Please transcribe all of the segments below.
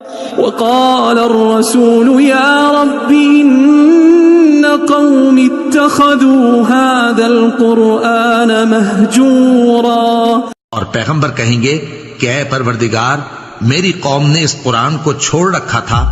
وقال الرسول يا رب إن قوم اتخذوا هذا القرآن مهجورا. اور پیغمبر کہیں گے کہ اے پروردگار میری قوم نے اس قرآن کو چھوڑ رکھا تھا.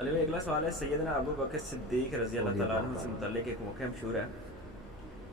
اگلا سوال ہے سیدنا ابو بکر صدیق رضی اللہ تعالیٰ عنہ سے متعلق ایک موقع مشہور ہے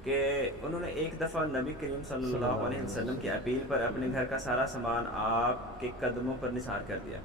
کہ انہوں نے ایک دفعہ نبی کریم صلی اللہ علیہ وسلم کی اپیل پر اپنے گھر کا سارا سامان آپ کے قدموں پر نثار کر دیا.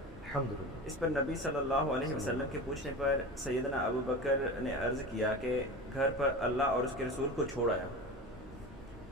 اس پر نبی صلی اللہ علیہ وسلم کے پوچھنے پر سیدنا ابو بکر نے عرض کیا کہ گھر پر اللہ اور اس کے رسول کو چھوڑ آیا.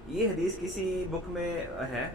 یہ حدیث کسی بک میں ہے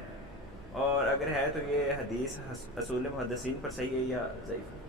اور اگر ہے تو یہ حدیث اصول محدثین پر صحیح ہے یا ضعیف ہے؟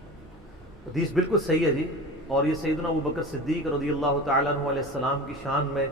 حدیث بالکل صحیح ہے جی، اور یہ سیدنا ابو بکر صدیق رضی اللہ تعالیٰ عنہ علیہ السلام کی شان میں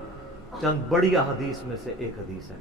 چند بڑی حدیث میں سے ایک حدیث ہے.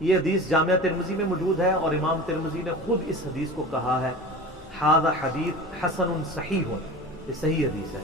یہ حدیث جامعہ ترمذی میں موجود ہے اور امام ترمذی نے خود اس حدیث کو کہا ہے ھذا حدیث حسن صحیح، یہ صحیح حدیث ہے.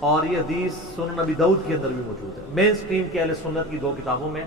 اور یہ حدیث سنن ابی داؤد کے اندر بھی موجود ہے، مین سٹریم کے اہل سنت کی 2 کتابوں میں،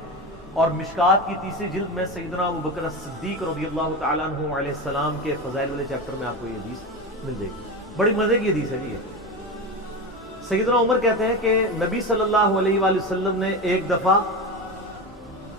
اور مشکات کی 3 جلد میں سیدنا ابو بکر صدیق رضی اللہ تعالیٰ عنہ علیہ السلام کے فضائل والے چیپٹر میں آپ کو یہ حدیث مل جائے گی. بڑی مزے کی حدیث ہے جی. سیدنا عمر کہتے ہیں کہ نبی صلی اللہ علیہ وآلہ وسلم نے ایک دفعہ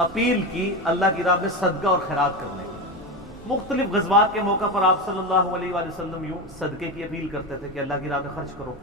اپیل کی اللہ کی راہ میں صدقہ اور خیرات کرنے کی. مختلف غزوات کے موقع پر آپ صلی اللہ علیہ وآلہ وسلم یوں صدقے کی اپیل کرتے تھے کہ اللہ کی راہ میں خرچ کرو.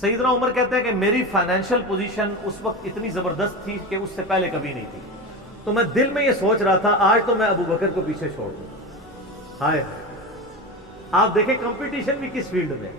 سیدنا عمر کہتے ہیں کہ میری فائنینشیل پوزیشن اس وقت اتنی زبردست تھی کہ اس سے پہلے کبھی نہیں تھی. تو میں دل میں یہ سوچ رہا تھا آج تو میں ابو بکر کو پیچھے چھوڑ دوں. ہائے آپ دیکھیں کمپٹیشن بھی کس فیلڈ میں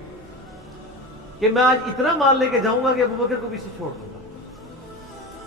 کہ میں آج اتنا مال لے کے جاؤں گا کہ ابو بکر کو پیچھے چھوڑ دوں گا.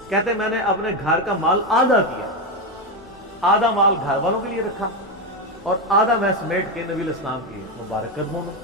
کہتے ہیں میں نے اپنے گھر کا مال آدھا کیا، آدھا مال گھر والوں کے لیے رکھا اور آدھا میں سمیٹ کے نبی الاسلام کی مبارک قدموں میں،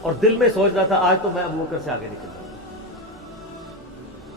اور دل میں سوچ رہا تھا آج تو میں ابو بکر سے آگے نکل جاؤں گا.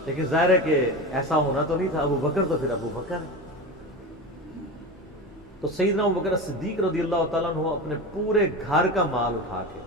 لیکن ظاہر ہے کہ ایسا ہونا تو نہیں تھا. ابو بکر تو پھر ابو بکر ہے. تو سیدنا ابو بکر صدیق رضی اللہ تعالیٰ عنہ اپنے پورے گھر کا مال اٹھا کے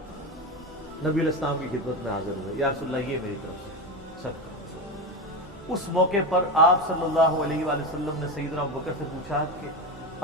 نبی علیہ السلام کی خدمت میں حاضر ہوئے. یا رسول اللہ یہ میری طرف سے صدقہ. اس موقع پر آپ صلی اللہ علیہ وآلہ وسلم نے سیدنا ابو بکر سے پوچھا کہ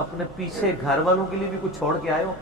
اپنے پیچھے گھر والوں کے لیے بھی کچھ چھوڑ کے آئے ہو؟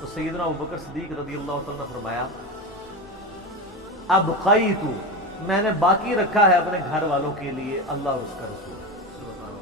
تو سیدنا ابو بکر صدیق رضی اللہ تعالیٰ نے فرمایا ابقیت، میں نے باقی رکھا ہے اپنے گھر والوں کے لیے اللہ اور اس کا رسول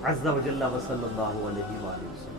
عز و جل و صلی اللہ علیہ وآلہ وسلم.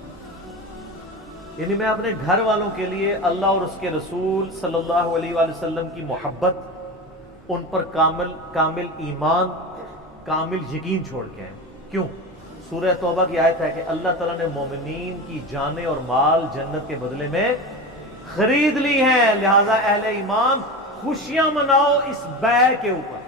یعنی میں اپنے گھر والوں کے لیے اللہ اور اس کے رسول صلی اللہ علیہ وآلہ وسلم کی محبت، ان پر کامل ایمان، کامل یقین چھوڑ کے ہیں. کیوں؟ سورہ توبہ کی آیت ہے کہ اللہ تعالیٰ نے مومنین کی جانیں اور مال جنت کے بدلے میں خرید لی ہیں، لہذا اہل ایمان خوشیاں مناؤ اس بیع کے اوپر،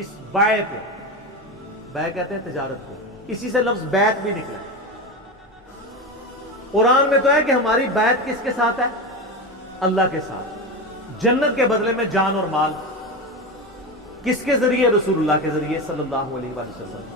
اس بیع پہ. بیع کہتے ہیں تجارت کو، اسی سے لفظ بیعت بھی نکلا. قرآن میں تو ہے کہ ہماری بیعت کس کے ساتھ ہے؟ اللہ کے ساتھ. جنت کے بدلے میں جان اور مال کس کے ذریعے؟ رسول اللہ کے ذریعے صلی اللہ علیہ وآلہ وسلم.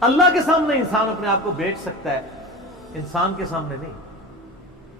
اللہ کے سامنے انسان اپنے آپ کو بیچ سکتا ہے، انسان کے سامنے نہیں.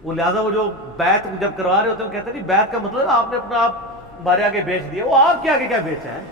وہ لہذا وہ جو بیعت جب کروا رہے ہوتے ہیں وہ کہتے ہیں نہیں بیعت کا مطلب آپ نے اپنا آپ ہمارے آگے بیچ دیا. وہ آپ کے آگے کیا بیچا ہے؟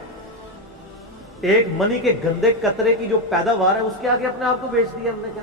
ایک منی کے گندے قطرے کی جو پیداوار ہے اس کے آگے اپنے آپ کو بیچ دیا ہم نے. کیا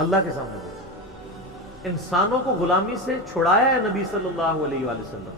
اللہ کے سامنے بیچا. انسانوں کو غلامی سے چھڑایا ہے نبی صلی اللہ علیہ وآلہ وسلم،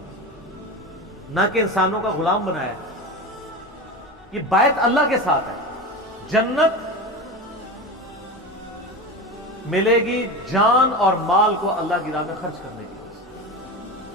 نہ کہ انسانوں کا غلام بنایا. یہ بیعت اللہ کے ساتھ ہے. جنت ملے گی جان اور مال کو اللہ کی راہ میں خرچ کرنے کی وجہ سے.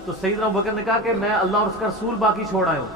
تو سیدنا ابو بکر نے کہا کہ میں اللہ اور اس کا رسول باقی چھوڑ آیا ہوں.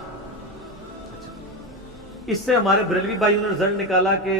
اس سے ہمارے بریلوی بھائیوں نے رزلٹ نکالا کہ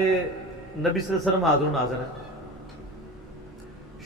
نبی صلی اللہ علیہ وسلم حاضر و ناظر ہے.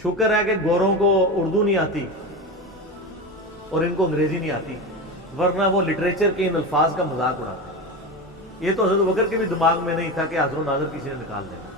شکر ہے کہ گوروں کو اردو نہیں آتی اور ان کو انگریزی نہیں آتی، ورنہ وہ لٹریچر کے ان الفاظ کا مذاق اڑاتے. یہ تو حضرت ابو بکر کے بھی دماغ میں نہیں تھا کہ حاضر و ناظر کسی نے نکال دینا.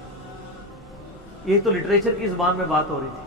یہ تو لٹریچر کی زبان میں بات ہو رہی تھی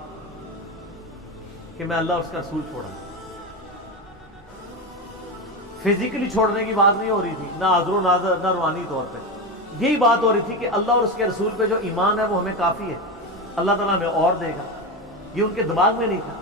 کہ میں اللہ اور اس کا رسول چھوڑا. فزیکلی چھوڑنے کی بات نہیں ہو رہی تھی، نہ حاضر و ناظر نہ روحانی طور پہ. یہی بات ہو رہی تھی کہ اللہ اور اس کے رسول پہ جو ایمان ہے وہ ہمیں کافی ہے، اللہ تعالیٰ ہمیں اور دے گا. یہ ان کے دماغ میں نہیں تھا.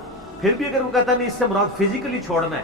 پھر بھی اگر وہ کہتا نہیں اس سے مراد فزیکلی چھوڑنا ہے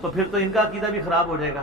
تو پھر تو ان کا عقیدہ بھی خراب ہو جائے گا.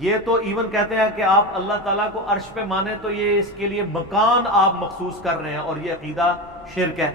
یہ تو ایون کہتے ہیں کہ آپ اللہ تعالیٰ کو عرش پہ مانیں تو یہ اس کے لیے مکان آپ مخصوص کر رہے ہیں، اور یہ عقیدہ شرک ہے.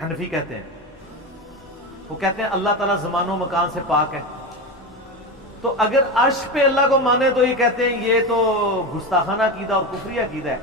حنفی کہتے ہیں، وہ کہتے ہیں اللہ تعالیٰ زمان و مکان سے پاک ہے. تو اگر عرش پہ اللہ کو مانے تو یہ کہتے ہیں یہ تو گستاخانہ عقیدہ اور کفری عقیدہ ہے.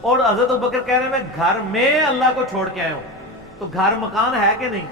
اور حضرت ابوبکر کہہ رہے ہیں میں گھر میں اللہ کو چھوڑ کے آیا ہوں، تو گھر مکان ہے کہ نہیں؟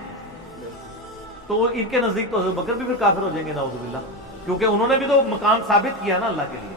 تو ان کے نزدیک تو حضرت ابوبکر بھی پھر کافر ہو جائیں گے نعوذ باللہ، کیونکہ انہوں نے بھی تو مکان ثابت کیا نا اللہ کے لیے.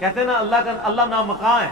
کہتے ہیں نا اللہ نام مکان ہے،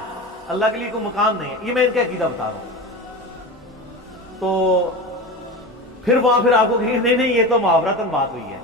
اللہ کے لیے کوئی مکان نہیں ہے. یہ میں ان کا عقیدہ بتا رہا ہوں. تو پھر وہاں پھر آپ کو کہیں نہیں یہ تو محاورتاً بات ہوئی ہے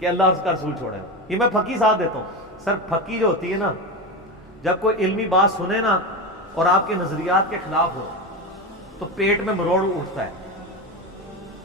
کہ اللہ اور اس کا رسول چھوڑے. یہ میں پھکی ساتھ دیتا ہوں. سر پھکی جو ہوتی ہے نا، جب کوئی علمی بات سنے نا اور آپ کے نظریات کے خلاف ہو تو پیٹ میں مروڑ اٹھتا ہے.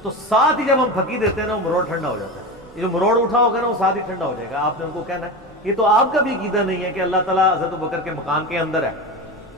تو ساتھ ہی جب ہم پھکی دیتے ہیں نا وہ مروڑ ٹھنڈا ہو جاتا ہے. یہ جو مروڑ اٹھا ہوگا نا وہ ساتھ ہی ٹھنڈا ہو جائے گا. آپ نے ان کو کہنا ہے یہ تو آپ کا بھی عقیدہ نہیں ہے کہ اللہ تعالیٰ حضرت ابوبکر کے مکان کے اندر ہے،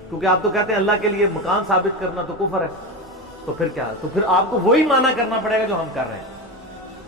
کیونکہ آپ تو کہتے ہیں اللہ کے لیے مکان ثابت کرنا تو کفر ہے. تو پھر کیا؟ تو پھر آپ کو وہی معنی کرنا پڑے گا جو ہم کر رہے ہیں.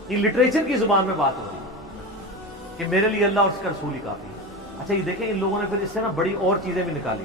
یہ لٹریچر کی زبان میں بات ہو رہی ہے کہ میرے لیے اللہ اور اس کا رسول ہی کافی ہے. اچھا یہ دیکھیں ان لوگوں نے پھر اس سے نا بڑی اور چیزیں بھی نکالی.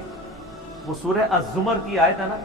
وہ سورہ الزمر کی آیت ہے نا،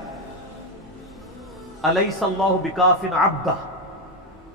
الیس اللہ بکاف عبدہ،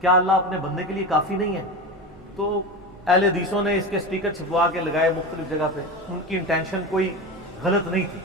کیا اللہ اپنے بندے کے لیے کافی نہیں ہے؟ تو اہل حدیثوں نے اس کے سٹیکر چھپوا کے لگائے مختلف جگہ پہ. ان کی انٹینشن کوئی غلط نہیں تھی،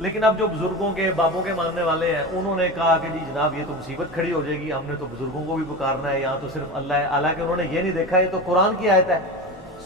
لیکن اب جو بزرگوں کے بابوں کے ماننے والے ہیں انہوں نے کہا کہ جی جناب یہ تو مصیبت کھڑی ہو جائے گی، ہم نے تو بزرگوں کو بھی پکارنا ہے، یہاں تو صرف اللہ ہے. حالانکہ انہوں نے یہ نہیں دیکھا یہ تو قرآن کی آیت ہے،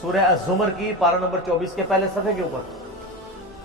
سورہ الزمر کی پارہ نمبر 24 کے پہلے صفحے کے اوپر،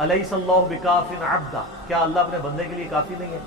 الیس اللہ بکاف عبدہ، کیا اللہ اپنے بندے کے لیے کافی نہیں ہے؟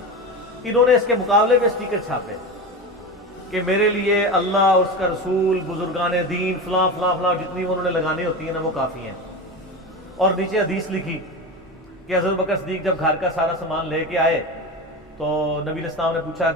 انہوں نے اس کے مقابلے میں سٹیکر چھاپے کہ میرے لیے اللہ اور اس کا رسول، بزرگان دین، فلاں فلاں فلاں، جتنی انہوں نے لگانی ہوتی ہیں نا وہ کافی ہیں. اور نیچے حدیث لکھی کہ حضرت بکر صدیق جب گھر کا سارا سامان لے کے آئے تو نبی علیہ السلام نے پوچھا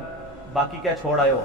باقی کیا چھوڑ آئے ہو؟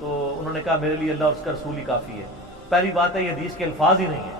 تو انہوں نے کہا میرے لیے اللہ اور اس کا رسول ہی کافی ہے. پہلی بات ہے یہ حدیث کے الفاظ ہی نہیں ہیں.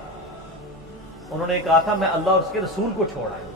انہوں نے کہا تھا میں اللہ اور اس کے رسول کو چھوڑ آیا ہوں.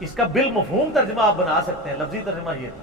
اس کا بالمفہوم ترجمہ آپ بنا سکتے ہیں، لفظی ترجمہ یہ تھا.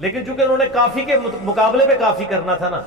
لیکن چونکہ انہوں نے کافی کے مقابلے پہ کافی کرنا تھا نا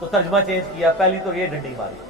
تو ترجمہ چینج کیا. پہلی تو یہ ڈنڈی ماری،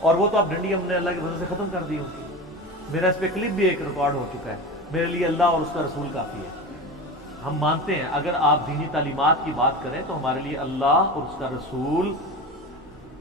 اور وہ تو اب ڈنڈی ہم نے اللہ کے فضل سے ختم کر دی ان کی. میرا اس پہ کلپ بھی ایک ریکارڈ ہو چکا ہے، میرے لیے اللہ اور اس کا رسول کافی ہے. ہم مانتے ہیں اگر آپ دینی تعلیمات کی بات کریں تو ہمارے لیے اللہ اور اس کا رسول،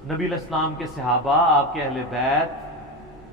نبی علیہ السلام کے صحابہ، آپ کے اہل بیت،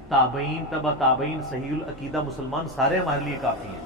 تابعین، تبع تابعین، صحیح العقیدہ مسلمان سارے ہمارے لیے کافی ہیں.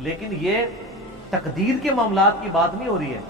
لیکن یہ تقدیر کے معاملات کی بات نہیں ہو رہی ہے،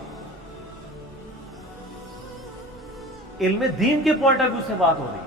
علم دین کے پوائنٹ آف ویو سے بات ہو رہی ہے.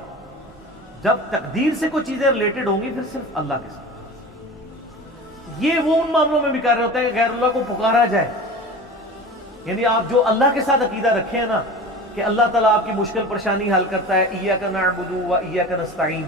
جب تقدیر سے کوئی چیزیں ریلیٹڈ ہوں گی پھر صرف اللہ کے ساتھ. یہ وہ ان معاملوں میں بھی کر رہے ہوتے ہیں کہ غیر اللہ کو پکارا جائے. یعنی آپ جو اللہ کے ساتھ عقیدہ رکھے ہیں نا کہ اللہ تعالیٰ آپ کی مشکل پریشانی حل کرتا ہے، ایاک نعبد و ایاک نستعین،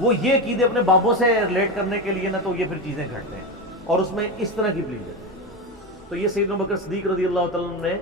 وہ یہ عقیدے اپنے بابوں سے ریلیٹ کرنے کے لیے نا تو یہ پھر چیزیں گھٹتے ہیں اور اس میں اس طرح کی بلیف ہے. تو یہ سیدنا بکر صدیق رضی اللہ تعالیٰ عنہ نے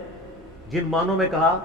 جن معنوں میں کہا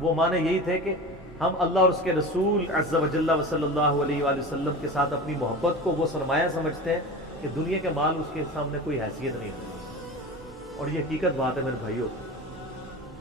وہ معنی یہی تھے کہ ہم اللہ اور اس کے رسول عز و جل و صلی اللہ علیہ وآلہ وسلم کے ساتھ اپنی محبت کو وہ سرمایہ سمجھتے ہیں کہ دنیا کے مال اس کے سامنے کوئی حیثیت نہیں ہوتی. اور یہ حقیقت بات ہے میرے بھائیوں،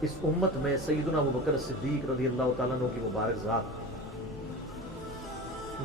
اس امت میں سیدنا ابوبکر صدیق رضی اللہ تعالیٰ عنہ کی مبارک ذات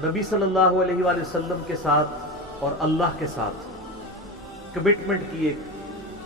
نبی صلی اللہ علیہ وآلہ وسلم کے ساتھ اور اللہ کے ساتھ کمٹمنٹ کی ایک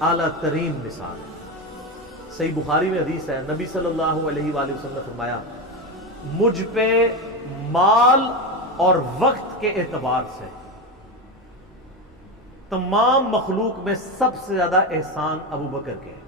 اعلیٰ ترین مثال ہے. صحیح بخاری میں حدیث ہے، نبی صلی اللہ علیہ وآلہ وسلم نے فرمایا مجھ پہ مال اور وقت کے اعتبار سے تمام مخلوق میں سب سے زیادہ احسان ابو بکر کے ہیں.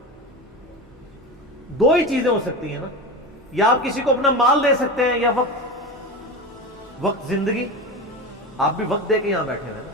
دو ہی چیزیں ہو سکتی ہیں نا، یا آپ کسی کو اپنا مال دے سکتے ہیں یا وقت. وقت زندگی، آپ بھی وقت دے کے یہاں بیٹھے ہیں نا،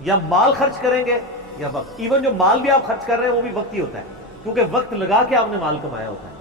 یا مال خرچ کریں گے یا وقت. ایون جو مال بھی آپ خرچ کر رہے ہیں وہ بھی وقت ہی ہوتا ہے، کیونکہ وقت لگا کے آپ نے مال کمایا ہوتا ہے.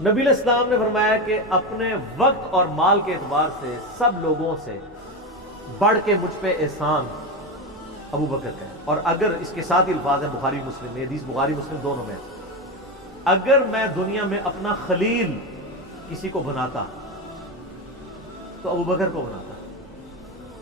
نبی علیہ السلام نے فرمایا کہ اپنے وقت اور مال کے اعتبار سے سب لوگوں سے بڑھ کے مجھ پہ احسان ابو بکر کا ہے. اور اگر اس کے ساتھ ہی الفاظ ہیں بخاری مسلم میں، حدیث بخاری مسلم دونوں میں، اگر میں دنیا میں اپنا خلیل کسی کو بناتا تو ابو بکر کو بناتا،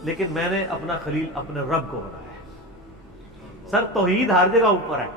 لیکن میں نے اپنا خلیل اپنے رب کو بنایا ہے. سر توحید ہر جگہ اوپر ہے.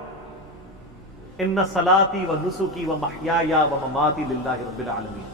ان صلاتی و نسکی و محیایا و مماتی للہ رب العالمین.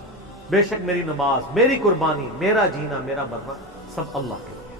بے شک میری نماز، میری قربانی، میرا جینا، میرا مرنا سب اللہ کے لیے۔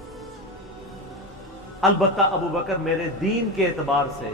البتہ ابو بکر میرے دین کے اعتبار سے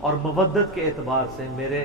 اور مودت کے اعتبار سے میرے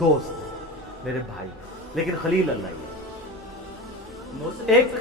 دوست ہیں، میرے بھائی، لیکن خلیل اللہ ہی ہے۔ ایک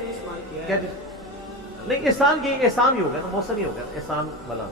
کیا نہیں، احسان یہ احسان ہی ہوگا نا، موسم ہی ہوگا احسان والا۔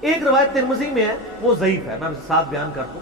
ایک روایت ترمذی میں ہے، وہ ضعیف ہے، میں ساتھ بیان کر دوں۔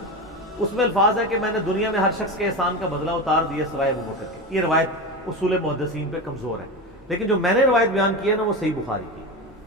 اس میں الفاظ ہے کہ میں نے دنیا میں ہر شخص کے احسان کا بدلہ اتار دیا سوائے ابو بکر کے۔ یہ روایت اصول محدثین پہ کمزور ہے، لیکن جو میں نے روایت بیان کی ہے نا وہ صحیح بخاری کی،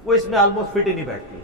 وہ اس میں آلموسٹ فٹ ہی نہیں بیٹھتی ہے۔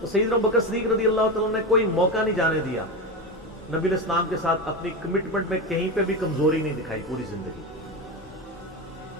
تو سیدنا ابو بکر صدیق رضی اللہ تعالیٰ نے کوئی موقع نہیں جانے دیا نبی علیہ السلام کے ساتھ، اپنی کمٹمنٹ میں کہیں پہ بھی کمزوری نہیں دکھائی پوری زندگی۔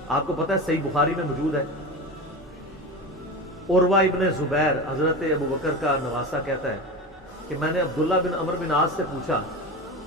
آپ کو پتہ ہے صحیح بخاری میں موجود ہے، عروہ ابن زبیر حضرت ابو بکر کا نواسہ کہتا ہے کہ میں نے عبداللہ بن عمر بن عاص سے پوچھا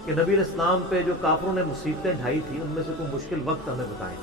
کہ نبی علیہ السلام پہ جو کافروں نے مصیبتیں ڈھائی تھی ان میں سے کوئی مشکل وقت ہمیں بتائیں۔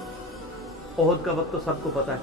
احد کا وقت تو سب کو پتہ ہے،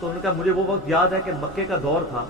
تو انہوں نے کہا مجھے وہ وقت یاد ہے کہ مکے کا دور تھا،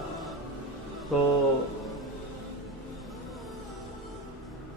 تو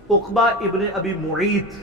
عقبہ ابن ابی معیط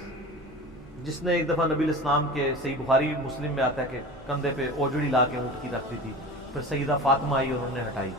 جس نے ایک دفعہ نبی علیہ السلام کے، صحیح بخاری مسلم میں آتا ہے کہ کندھے پہ اوجڑی لا کے اونٹ کی رکھ دی تھی، پھر سیدہ فاطمہ آئی اور انہوں نے ہٹائی،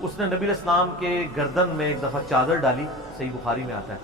اس نے نبی علیہ السلام کے گردن میں ایک دفعہ چادر ڈالی، صحیح بخاری میں آتا ہے،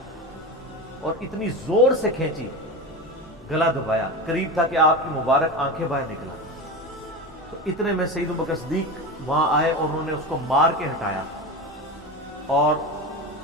اور اتنی زور سے کھینچی، گلا دبایا، قریب تھا کہ آپ کی مبارک آنکھیں باہر نکلا۔ تو اتنے میں سید ابو بکر صدیق وہاں آئے اور انہوں نے اس کو مار کے ہٹایا، اور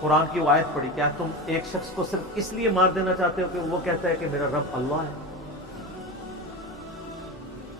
قرآن کی وہ آیت پڑھی، کیا تم ایک شخص کو صرف اس لیے مار دینا چاہتے ہو کہ وہ کہتا ہے کہ میرا رب اللہ ہے؟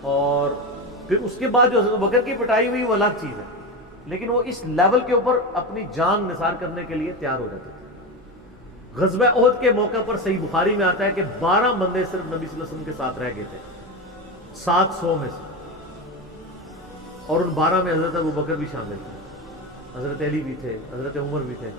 اور پھر اس کے بعد جو حضرت ابو بکر کی پٹائی ہوئی وہ الگ چیز ہے، لیکن وہ اس لیول کے اوپر اپنی جان نثار کرنے کے لیے تیار ہو جاتے تھے۔ غزوہ احد کے موقع پر صحیح بخاری میں آتا ہے کہ 12 بندے صرف نبی صلی اللہ علیہ وسلم کے ساتھ رہ گئے تھے 700 میں سے، اور ان 12 میں حضرت ابو بکر بھی شامل تھے، حضرت علی بھی تھے، حضرت عمر بھی تھے۔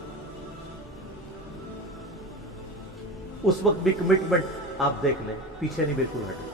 اس وقت بھی کمٹمنٹ آپ دیکھ لیں، پیچھے نہیں بالکل ہٹے،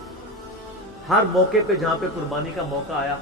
ہر موقع پہ جہاں پہ قربانی کا موقع آیا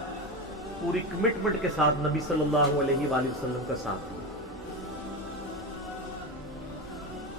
پوری کمٹمنٹ کے ساتھ نبی صلی اللہ علیہ وآلہ وسلم کا ساتھ دیا۔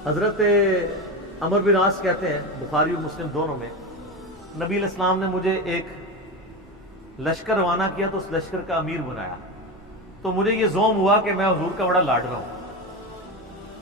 حضرت عمر بن عاص کہتے ہیں، بخاری اور مسلم دونوں میں، نبی علیہ السلام نے مجھے ایک لشکر روانہ کیا تو اس لشکر کا امیر بنایا، تو مجھے یہ زوم ہوا کہ میں حضور کا بڑا لاڈلا ہوں،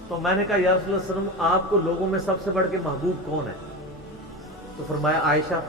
تو میں نے کہا یا رسول اللہ صلی اللہ علیہ وسلم آپ کو لوگوں میں سب سے بڑھ کے محبوب کون ہے؟ تو فرمایا عائشہ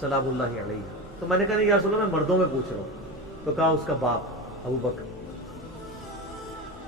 سلام اللہ علیہ۔ تو میں نے کہا نہیں یا رسول اللہ میں مردوں میں پوچھ رہا ہوں، تو کہا اس کا باپ ابو بکر۔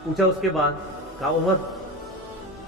پوچھا اس کے بعد، کہا عمر،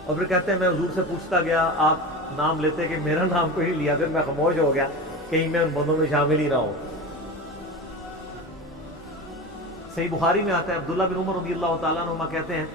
اور پھر کہتے ہیں میں حضور سے پوچھتا گیا، آپ نام لیتے کہ میرا نام کوئی نہیں لیا، پھر میں خاموش ہو گیا کہیں میں ان بندوں میں شامل ہی نہ ہوں۔ صحیح بخاری میں آتا ہے، عبداللہ بن عمر رضی اللہ تعالیٰ عنہما کہتے ہیں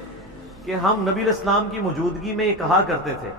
کہ ہم نبی علیہ السلام کی موجودگی میں یہ کہا کرتے تھے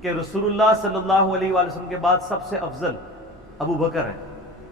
کہ رسول اللہ صلی اللہ علیہ وآلہ وسلم کے بعد سب سے افضل ابو بکر ہیں،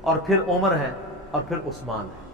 اور پھر عمر ہے، اور پھر عثمان ہے،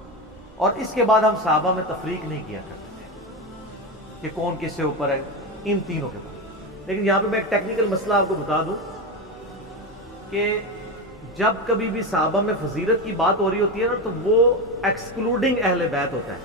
اور اس کے بعد ہم صحابہ میں تفریق نہیں کیا کرتے تھے کہ کون کس سے اوپر ہے، ان تینوں کے بعد۔ لیکن یہاں پہ میں ایک ٹیکنیکل مسئلہ آپ کو بتا دوں کہ جب کبھی بھی صحابہ میں فضیلت کی بات ہو رہی ہوتی ہے نا، تو وہ ایکسکلوڈنگ اہل بیت ہوتا ہے،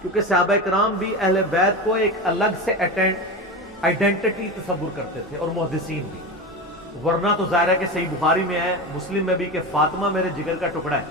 کیونکہ صحابہ کرام بھی اہل بیت کو ایک الگ سے آئیڈینٹی تصور کرتے تھے، اور محدثین بھی، ورنہ تو ظاہر ہے کہ صحیح بخاری میں ہے، مسلم میں بھی، کہ فاطمہ میرے جگر کا ٹکڑا ہے،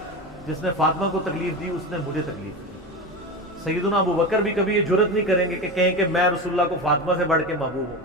جس نے فاطمہ کو تکلیف دی اس نے مجھے تکلیف دی۔ سیدنا ابو بکر بھی کبھی یہ جرت نہیں کریں گے کہ کہیں کہ میں رسول اللہ کو فاطمہ سے بڑھ کے محبوب ہوں،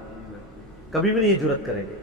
کبھی بھی نہیں یہ جرت کریں گے۔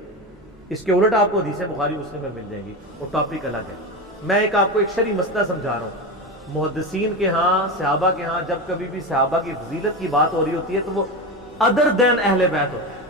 اس کے الٹ آپ کو حدیثیں بخاری مسلم میں مل جائیں گی، اور ٹاپک الگ ہے۔ میں ایک آپ کو ایک شرعی مسئلہ سمجھا رہا ہوں، محدثین کے ہاں، صحابہ کے ہاں جب کبھی بھی صحابہ کی فضیلت کی بات ہو رہی ہوتی ہے تو وہ ادر دین اہل بیت ہوتا ہے،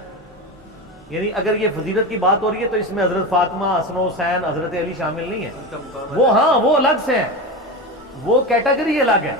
یعنی اگر یہ فضیلت کی بات ہو رہی ہے تو اس میں حضرت فاطمہ، حسن و حسین، حضرت علی شامل نہیں ہے، وہ ہاں وہ الگ سے ہیں، وہ کیٹیگری الگ ہے،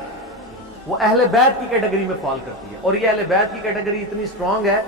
وہ اہل بیت کی کیٹیگری میں فال کرتی ہے، اور یہ اہل بیت کی کیٹیگری اتنی سٹرونگ ہے،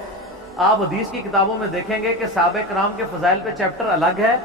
آپ حدیث کی کتابوں میں دیکھیں گے کہ صحابہ کرام کے فضائل پہ چیپٹر الگ ہے،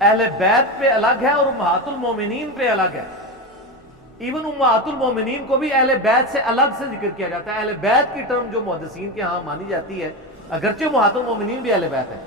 اہل بیت پہ الگ ہے، اور امہات المومنین پہ الگ ہے۔ ایون امہات المومنین کو بھی اہل بیت سے الگ سے ذکر کیا جاتا ہے۔ اہل بیت کی ٹرم جو محدثین کے ہاں مانی جاتی ہے، اگرچہ امہات المومنین بھی اہل بیت ہے،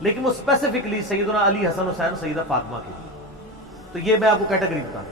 لیکن وہ اسپیسیفکلی سیدنا علی، حسن حسین، سیدہ فاطمہ کے لیے۔ تو یہ میں آپ کو کیٹیگری بتاؤں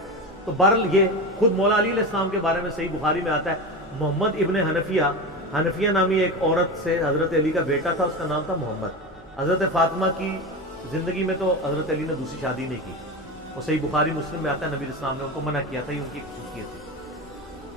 تو بہرحال یہ خود مولا علی علیہ السلام کے بارے میں صحیح بخاری میں آتا ہے، محمد ابن حنفیہ حنفیہ نامی ایک عورت سے حضرت علی کا بیٹا تھا، اس کا نام تھا محمد۔ حضرت فاطمہ کی زندگی میں تو حضرت علی نے دوسری شادی نہیں کی، وہ صحیح بخاری مسلم میں آتا ہے نبی اسلام نے ان کو منع کیا تھا، یہ ان کی خصوصیت تھی۔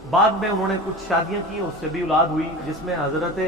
بعد میں انہوں نے کچھ شادیاں کی، اس سے بھی اولاد ہوئی، جس میں حضرت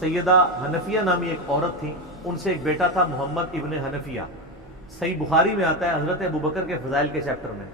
سیدہ حنفیہ نامی ایک عورت تھی، ان سے ایک بیٹا تھا محمد ابن حنفیہ۔ صحیح بخاری میں آتا ہے حضرت ابوبکر کے فضائل کے چیپٹر میں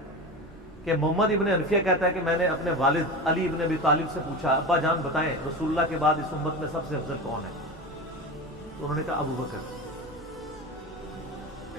کہ محمد ابن حنفیہ کہتا ہے کہ میں نے اپنے والد علی ابن ابی طالب سے پوچھا، ابا جان بتائیں رسول اللہ کے بعد اس امت میں سب سے افضل کون ہے؟ تو انہوں نے کہا ابوبکر۔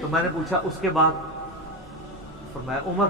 تو میں نے پوچھا اس کے بعد؟ فرمایا عمر۔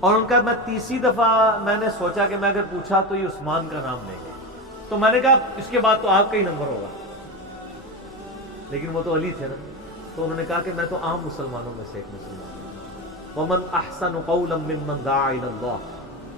اور ان کا میں تیسری دفعہ میں نے سوچا کہ میں اگر پوچھا تو یہ عثمان کا نام لیں گے، تو میں نے کہا اس کے بعد تو آپ کا ہی نمبر ہوگا، لیکن وہ تو علی تھے نا۔ تو انہوں نے کہا کہ میں تو عام مسلمانوں میں سے ایک مسلمان ہوں۔ وَمَنْ أَحْسَنُ قَوْلًا مِّمَّنْ دَعَا إِلَى اللَّهِ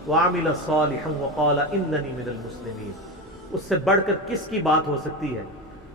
وَعَمِلَ صَالِحًا وَقَالَ إِنَّنِي مِنَ الْمُسْلِمِينَ۔ اس سے بڑھ کر کس کی بات ہو سکتی ہے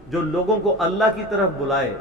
جو لوگوں کو اللہ کی طرف بلائے،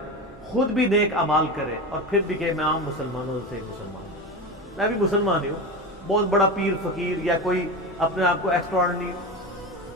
خود بھی نیک اعمال کرے اور پھر بھی کہ میں عام مسلمانوں سے ایک مسلمان ہوں، میں بھی مسلمان ہی ہوں، بہت بڑا پیر فقیر یا کوئی اپنے آپ کو ایکسٹراڈنری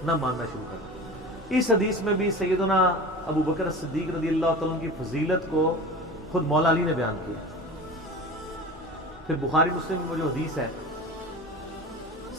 نہ ماننا شروع کر۔ اس حدیث میں بھی سیدنا ابو بکر صدیق رضی اللہ تعالیٰ کی فضیلت کو خود مولا علی نے بیان کیا۔ پھر بخاری مسلم میں وہ جو حدیث ہے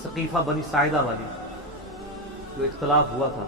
سقیفہ بنی ساعدہ والی، جو اختلاف ہوا تھا،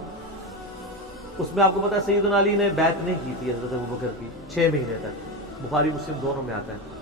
اس میں آپ کو پتا ہے سیدنا علی نے بیعت نہیں کی تھی حضرت ابو بکر کی 6 مہینے تک، بخاری مسلم دونوں میں آتا ہے۔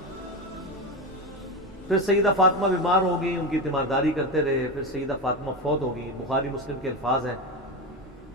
پھر سیدہ فاطمہ بیمار ہو گئی، ان کی تیمارداری کرتے رہے، پھر سیدہ فاطمہ فوت ہو گئی۔ بخاری مسلم کے الفاظ ہیں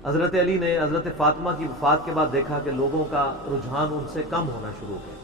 حضرت علی نے حضرت فاطمہ کی وفات کے بعد دیکھا کہ لوگوں کا رجحان ان سے کم ہونا شروع ہو گیا۔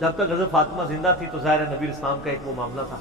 جب تک حضرت فاطمہ زندہ تھی تو ظاہر ہے نبی اسلام کا ایک وہ معاملہ تھا،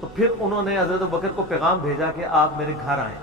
تو پھر انہوں نے حضرت ابو بکر کو پیغام بھیجا کہ آپ میرے گھر آئیں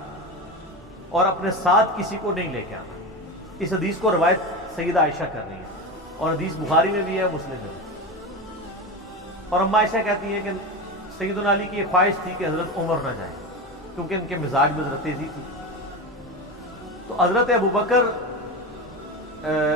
اور اپنے ساتھ کسی کو نہیں لے کے آنا۔ اس حدیث کو روایت سیدہ عائشہ کر رہی ہے اور حدیث بخاری میں بھی ہے، مسلم میں بھی۔ اور اما عائشہ کہتی ہیں کہ سیدنا علی کی یہ خواہش تھی کہ حضرت عمر نہ جائیں کیونکہ ان کے مزاج میں ذرا تیزی تھی۔ تو حضرت ابو بکر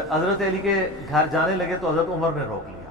حضرت علی کے گھر جانے لگے تو حضرت عمر نے روک لیا،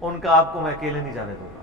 ان کا آپ کو میں اکیلے نہیں جانے دوں گا۔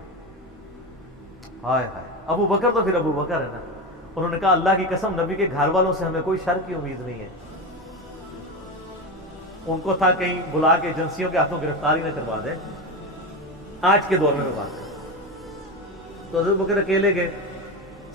ہائے ہائے، ابو بکر تو پھر ابو بکر ہے نا۔ انہوں نے کہا اللہ کی قسم نبی کے گھر والوں سے ہمیں کوئی شر کی امید نہیں ہے۔ ان کو تھا کہیں بلا کے ایجنسیوں کے ہاتھوں گرفتاری نہ کروا دیں، آج کے دور میں بات کریں۔ تو حضرت بکر اکیلے گئے۔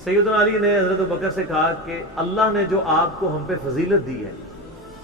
سیدنا علی نے حضرت بکر سے کہا کہ اللہ نے جو آپ کو ہم پہ فضیلت دی ہے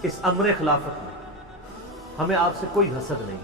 اس امر خلافت میں، ہمیں آپ سے کوئی حسد نہیں،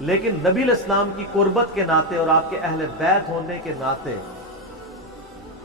لیکن نبی علیہ السلام کی قربت کے ناطے اور آپ کے اہل بیت ہونے کے ناطے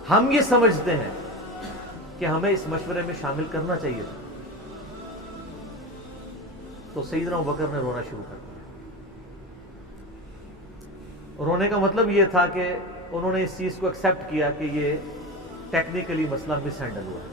ہم یہ سمجھتے ہیں کہ ہمیں اس مشورے میں شامل کرنا چاہیے تھا۔ تو سیدنا ابو بکر نے رونا شروع کر دیا۔ رونے کا مطلب یہ تھا کہ انہوں نے اس چیز کو ایکسیپٹ کیا کہ یہ ٹیکنیکلی مسئلہ مس ہینڈل ہوا ہے،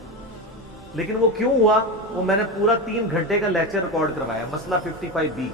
لیکن وہ کیوں ہوا وہ میں نے پورا 3 گھنٹے کا لیکچر ریکارڈ کروایا۔ مسئلہ 55B،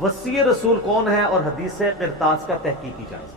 وصی رسول کون ہے اور حدیث قرطاس کا تحقیقی جائزہ۔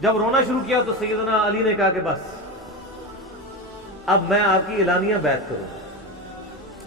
جب رونا شروع کیا تو سیدنا علی نے کہا کہ بس اب میں آپ کی اعلانیہ بیعت کروں،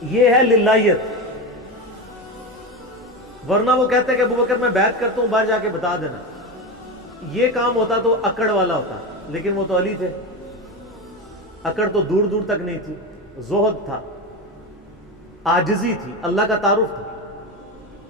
یہ ہے للہیت، ورنہ وہ کہتے کہ ابو بکر میں بیعت کرتا ہوں باہر جا کے بتا دینا، یہ کام ہوتا تو اکڑ والا ہوتا، لیکن وہ تو علی تھے، اکڑ تو دور دور تک نہیں تھی، زہد تھا، عاجزی تھی، اللہ کا تعارف تھا۔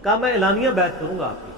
کہا میں اعلانیہ بیعت کروں گا آپ کی۔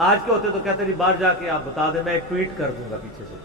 آج کے ہوتے تو کہتے نہیں باہر جا کے آپ بتا دیں، میں ایک ٹویٹ کر دوں گا پیچھے سے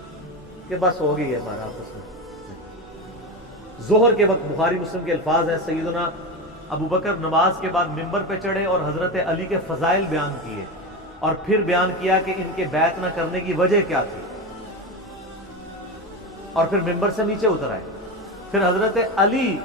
کہ بس ہو گئی ہے ہمارا آپس میں۔ ظہر کے وقت بخاری مسلم کے الفاظ ہیں سیدنا ابو بکر نماز کے بعد ممبر پہ چڑھے اور حضرت علی کے فضائل بیان کیے اور پھر بیان کیا کہ ان کے بیعت نہ کرنے کی وجہ کیا تھی، اور پھر ممبر سے نیچے اتر آئے۔ پھر حضرت علی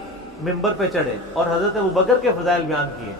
ممبر پہ چڑھے اور حضرت ابو بکر کے فضائل بیان کیے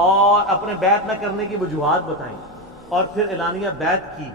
اور اپنے بیعت نہ کرنے کی وجوہات بتائیں، اور پھر اعلانیہ بیعت کی،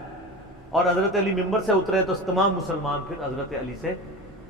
اور حضرت علی ممبر سے اترے تو تمام مسلمان پھر حضرت علی سے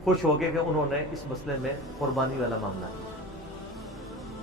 خوش ہو گئے کہ انہوں نے اس مسئلے میں قربانی والا معاملہ کیا۔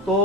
تو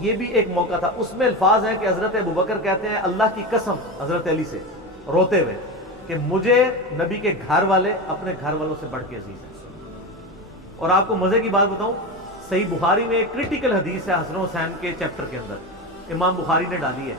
یہ بھی ایک موقع تھا۔ اس میں الفاظ ہیں کہ حضرت ابو بکر کہتے ہیں اللہ کی قسم حضرت علی سے روتے ہوئے کہ مجھے نبی کے گھر والے اپنے گھر والوں سے بڑھ کے عزیز ہیں۔ اور آپ کو مزے کی بات بتاؤں، صحیح بخاری میں ایک کریٹیکل حدیث ہے حسن حسین کے چیپٹر کے اندر، امام بخاری نے ڈالی ہے،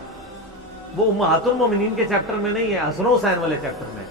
وہ امہات المومنین کے چیپٹر میں نہیں ہے، حسن حسین والے چیپٹر میں،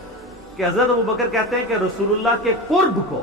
کہ حضرت ابو بکر کہتے ہیں کہ رسول اللہ کے قرب کو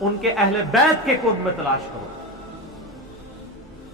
ان کے اہل بیت کے قرب میں تلاش کرو.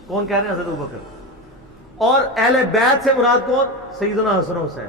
کون کہہ رہے ہیں؟ حضرت ابو بکر. اور اہل بیت سے مراد کون؟ سیدنا حسن حسین.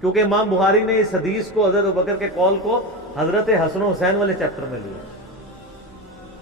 کیونکہ امام بخاری نے اس حدیث کو، حضرت ابو بکر کے قول کو حضرت حسن حسین والے چیپٹر میں لیا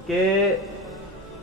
کہ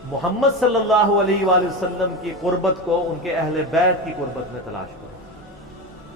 محمد صلی اللہ علیہ وآلہ وسلم کی قربت کو ان کے اہل بیت کی قربت میں تلاش کرو.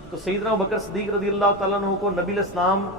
تو سیدنا ابو بکر صدیق رضی اللہ تعالیٰ عنہ کو نبی الاسلام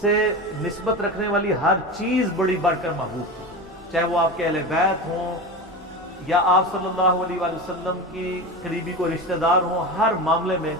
سے نسبت رکھنے والی ہر چیز بڑی بڑھ کر محبوب تھی، چاہے وہ آپ کے اہل بیت ہوں یا آپ صلی اللہ علیہ وآلہ وسلم کی قریبی کو رشتہ دار ہوں، ہر معاملے میں.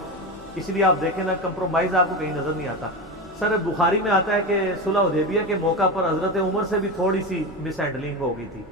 اس لیے آپ دیکھیں نا، کمپرومائز آپ کو کہیں نظر نہیں آتا. سر بخاری میں آتا ہے کہ صلح حدیبیہ کے موقع پر حضرت عمر سے بھی تھوڑی سی مس ہینڈلنگ ہو گئی تھی.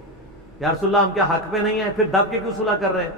یا رسول اللہ ہم کیا حق پہ نہیں ہیں؟ پھر دب کے کیوں صلح کر رہے ہیں؟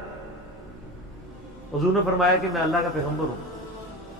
حضور نے فرمایا کہ میں اللہ کا پیغمبر ہوں.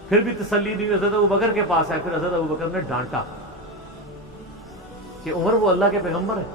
پھر بھی تسلی نہیں، حضرت ابو بکر کے پاس آئے. پھر حضرت ابو بکر نے ڈانٹا کہ عمر وہ اللہ کے پیغمبر ہے.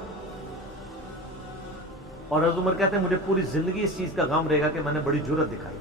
اور حضرت عمر کہتے ہیں مجھے پوری زندگی اس چیز کا غم رہے گا کہ میں نے بڑی جرت دکھائی.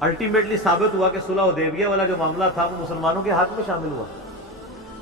الٹیمیٹلی ثابت ہوا کہ صلح حدیبیہ والا جو معاملہ تھا وہ مسلمانوں کے حق میں شامل ہوا.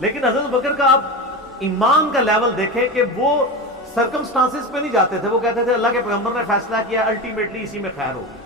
لیکن حضرت ابو بکر کا آپ ایمان کا لیول دیکھیں کہ وہ سرکمسٹانسز پہ نہیں جاتے تھے. وہ کہتے تھے اللہ کے پیغمبر نے فیصلہ کیا، الٹیمیٹلی اسی میں خیر ہوگی.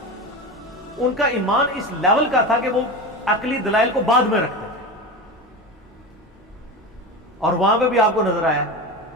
ان کا ایمان اس لیول کا تھا کہ وہ عقلی دلائل کو بعد میں رکھتے تھے. اور وہاں پہ بھی آپ کو نظر آیا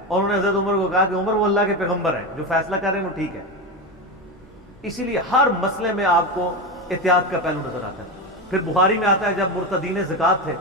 اور انہوں نے حضرت عمر کو کہا کہ عمر وہ اللہ کے پیغمبر ہیں، جو فیصلہ کر رہے ہیں وہ ٹھیک ہے. اسی لیے ہر مسئلے میں آپ کو احتیاط کا پہلو نظر آتا ہے. پھر بخاری میں آتا ہے جب مرتدین زکات تھے،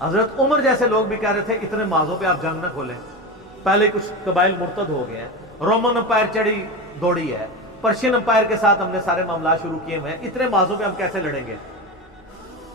حضرت عمر جیسے لوگ بھی کہہ رہے تھے اتنے مازوں پہ آپ جنگ نہ کھولیں، پہلے کچھ قبائل مرتد ہو گئے ہیں، رومن امپائر چڑھی دوڑی ہے، پرشین امپائر کے ساتھ ہم نے سارے معاملات شروع کیے ہوئے ہیں، اتنے مازوں پہ ہم کیسے لڑیں گے؟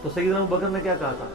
تو سیدنا ابو بکر نے کیا کہا تھا؟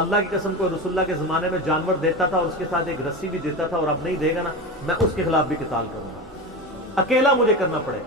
اللہ کی قسم کو رسول اللہ کے زمانے میں جانور دیتا تھا اور اس کے ساتھ ایک رسی بھی دیتا تھا، اور اب نہیں دے گا نا میں اس کے خلاف بھی قتال کروں گا، اکیلا مجھے کرنا پڑے.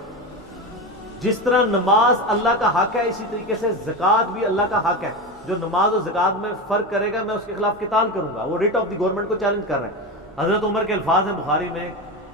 جس طرح نماز اللہ کا حق ہے، اسی طریقے سے زکوٰۃ بھی اللہ کا حق ہے. جو نماز اور زکوٰۃ میں فرق کرے گا میں اس کے خلاف قتال کروں گا. وہ ریٹ آف دی گورنمنٹ کو چیلنج کر رہے ہیں. حضرت عمر کے الفاظ ہیں بخاری میں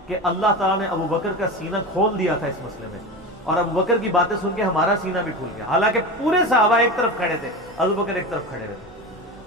کہ اللہ تعالیٰ نے ابو بکر کا سینہ کھول دیا تھا اس مسئلے میں، اور ابو بکر کی باتیں سن کے ہمارا سینہ بھی کھل گیا. حالانکہ پورے صحابہ ایک طرف کھڑے تھے، ابو بکر ایک طرف کھڑے رہتے.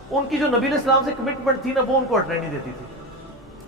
ان کی جو نبی علیہ السلام سے کمٹمنٹ تھی نا، وہ ان کو ہٹنے نہیں دیتی تھی.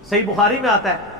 صحیح بخاری میں آتا ہے،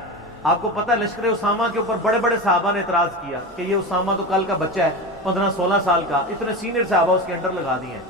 آپ کو پتہ ہے لشکر اسامہ کے اوپر بڑے بڑے صحابہ نے اعتراض کیا کہ یہ اسامہ تو کل کا بچہ ہے 15-16 سال کا، اتنے سینئر صحابہ اس کے انڈر لگا دیے ہیں.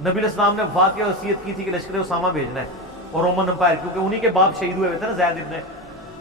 نبی علیہ السلام نے وفات کی وصیت کی تھی کہ لشکر اسامہ بھیجنا ہے، اور رومن امپائر کیونکہ انہی کے باپ شہید ہوئے تھے نا، زید ابن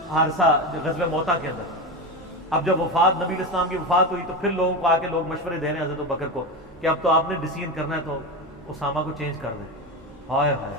حارثہ غزوہ موتا کے اندر. اب جب وفات نبی علیہ السلام کی وفات ہوئی تو پھر لوگوں کو آ کے لوگ مشورے دے رہے ہیں حضرت بکر کو کہ اب تو آپ نے ڈیسیژن کرنا ہے تو اسامہ کو چینج کر دیں. ہائے ہائے،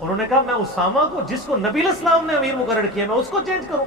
انہوں نے کہا میں اسامہ کو، جس کو نبی علیہ السلام نے امیر مقرر کیا، میں اس کو چینج کروں؟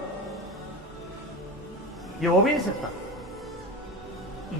یہ ہو بھی نہیں سکتا.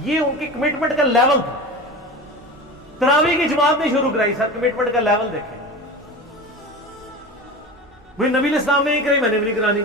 یہ ان کی کمٹمنٹ کا لیول تھا. تراویح کی جماعت نہیں شروع کرائی سر، کمٹمنٹ کا لیول دیکھیں. بھائی نبی علیہ السلام نے نہیں کرائی، میں نے بھی نہیں کرانی.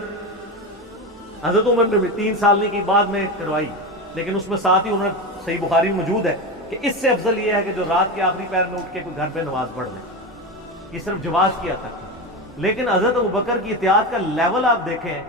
حضرت عمر نے بھی 3 سال نہیں کی، بعد میں کروائی، لیکن اس میں ساتھ ہی انہوں نے، صحیح بخاری میں موجود ہے کہ اس سے افضل یہ ہے کہ جو رات کے آخری پہر میں اٹھ کے کوئی گھر پہ نماز پڑھ لیں. یہ صرف جواز کیا تک. لیکن حضرت ابو بکر کی احتیاط کا لیول آپ دیکھیں،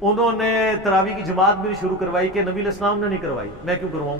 انہوں نے تراویح کی جماعت بھی شروع کروائی کہ نبی علیہ السلام نے نہیں کروائی، میں کیوں کرواؤں؟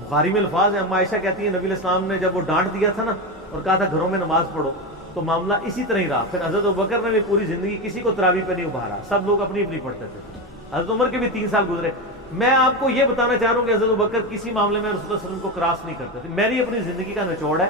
بخاری میں الفاظ ہیں، اما عائشہ کہتی ہیں نبی علیہ السلام نے جب وہ ڈانٹ دیا تھا نا اور کہا تھا گھروں میں نماز پڑھو، تو معاملہ اسی طرح ہی رہا. پھر حضرت ابو بکر نے بھی پوری زندگی کسی کو تراویح پہ نہیں ابھارا، سب لوگ اپنی اپنی پڑھتے تھے. حضرت عمر کے بھی 3 سال گزرے. میں آپ کو یہ بتانا چاہ رہا ہوں کہ حضرت ابو بکر کسی معاملے میں رسول اللہ صلی اللہ علیہ وسلم کو کراس نہیں کرتے تھے. میری اپنی زندگی کا نچوڑ ہے،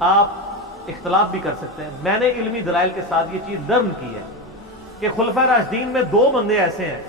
آپ اختلاف بھی کر سکتے ہیں. میں نے علمی دلائل کے ساتھ یہ چیز لرن کی ہے کہ خلفائے راشدین میں 2 بندے ایسے ہیں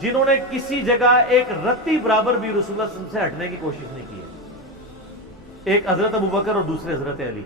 جنہوں نے کسی جگہ ایک رتی برابر بھی رسول اللہ صلی اللہ علیہ وسلم سے ہٹنے کی کوشش نہیں کی ہے. ایک حضرت ابو بکر اور دوسرے حضرت علی.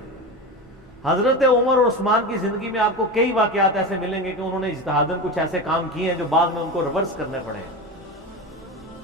حضرت عمر اور عثمان کی زندگی میں آپ کو کئی واقعات ایسے ملیں گے کہ انہوں نے اجتہاداً کچھ ایسے کام کیے ہیں جو بعد میں ان کو ریورس کرنے پڑے ہیں.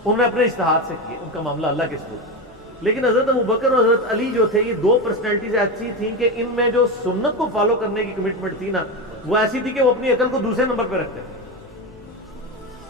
انہوں نے اپنے اجتہاد سے کیے، ان کا معاملہ اللہ کے سپرد. لیکن حضرت ابو بکر اور حضرت علی جو تھے، یہ 2 پرسنالٹیز ایسی تھیں کہ ان میں جو سنت کو فالو کرنے کی کمٹمنٹ تھی نا، وہ ایسی تھی کہ وہ اپنی عقل کو دوسرے نمبر پہ رکھتے تھے.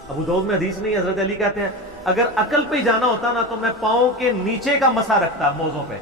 ابو داؤد میں حدیث نہیں، حضرت علی کہتے ہیں اگر عقل پہ جانا ہوتا نا تو میں پاؤں کے نیچے کا مسا رکھتا موزوں پہ،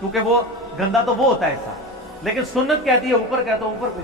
کیونکہ وہ گندا تو وہ ہوتا ہے ایسا. لیکن سنت کہتی ہے اوپر، کہتا ہوں اوپر پہ.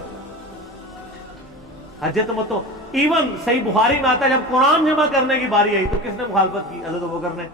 حجت متو ایون صحیح بخاری میں آتا ہے جب قرآن جمع کرنے کی باری آئی تو کس نے مخالفت کی؟ حضرت ابو بکر نے.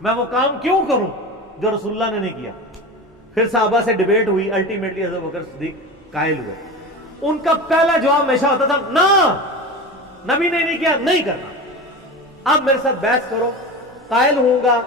میں وہ کام کیوں کروں جو رسول اللہ نے نہیں کیا؟ پھر صحابہ سے ڈیبیٹ ہوئی, الٹیمیٹلی حضرت بکر صدیق قائل ہوئے. ان کا پہلا جواب ہمیشہ ہوتا تھا نا, نبی نے نہیں کیا, نہیں کرنا. اب میرے ساتھ بحث کرو, قائل ہوں گا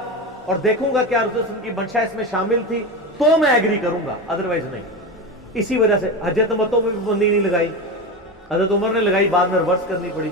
اور دیکھوں گا کیا رسول کی منشا اس میں شامل تھی تو میں ایگری کروں گا, ادروائز نہیں. اسی وجہ سے حج تمتع میں بھی پابندی نہیں لگائی, حضرت عمر نے لگائی, بعد میں ریورس کرنی پڑی.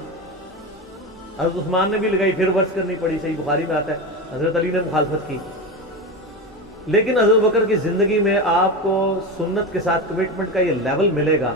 حضرت عثمان نے بھی لگائی, پھر ریورس کرنی پڑی, صحیح بخاری میں آتا ہے. حضرت علی نے مخالفت کی. لیکن حضرت بکر کی زندگی میں آپ کو سنت کے ساتھ کمٹمنٹ کا یہ لیول ملے گا,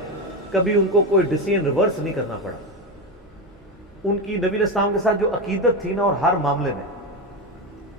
کبھی ان کو کوئی ڈیسیژن ریورس نہیں کرنا پڑا. ان کی نبی علیہ السلام کے ساتھ جو عقیدت تھی نا, اور ہر معاملے میں,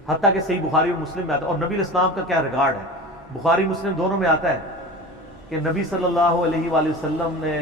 حتیٰ کہ صحیح بخاری اور مسلم میں آتا ہے. اور نبی علیہ السلام کا کیا ریگارڈ ہے, بخاری مسلم دونوں میں آتا ہے کہ نبی صلی اللہ علیہ وآلہ وسلم نے,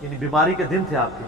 یعنی بیماری کے دن تھے آپ کے,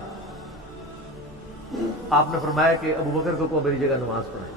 آپ نے فرمایا کہ ابو بکر کو میری جگہ نماز پڑھائیں.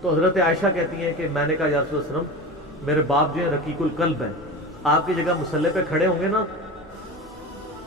تو حضرت عائشہ کہتی ہیں کہ میں نے کہا یا رسول اللہ صلی اللہ علیہ وسلم, میرے باپ جو ہیں رقیق القلب ہیں, آپ کی جگہ مصلی پہ کھڑے ہوں گے نا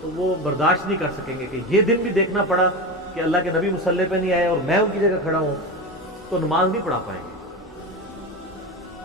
تو وہ برداشت نہیں کر سکیں گے کہ یہ دن بھی دیکھنا پڑا کہ اللہ کے نبی مصلی پہ نہیں آئے اور میں ان کی جگہ کھڑا ہوں, تو نماز نہیں پڑھا پائیں گے.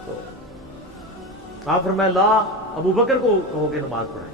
تو آپ فرمایا لا, ابو بکر کو کہو کہ نماز پڑھائیں.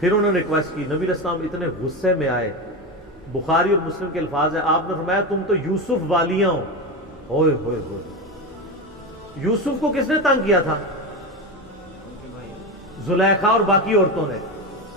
پھر انہوں نے ریکویسٹ کی, نبی علیہ السلام اتنے غصے میں آئے. بخاری اور مسلم کے الفاظ ہیں, آپ نے فرمایا تم تو یوسف والیاں ہو. ہوئے ہوئے ہوئے, یوسف کو کس نے تنگ کیا تھا؟ زلیخا اور باقی عورتوں نے.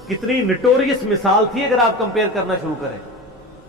کتنی نٹوریس مثال تھی اگر آپ کمپیئر کرنا شروع کریں,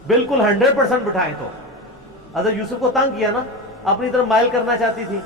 بالکل 100% بٹھائیں تو. حضرت یوسف کو تنگ کیا نا, اپنی طرف مائل کرنا چاہتی تھی.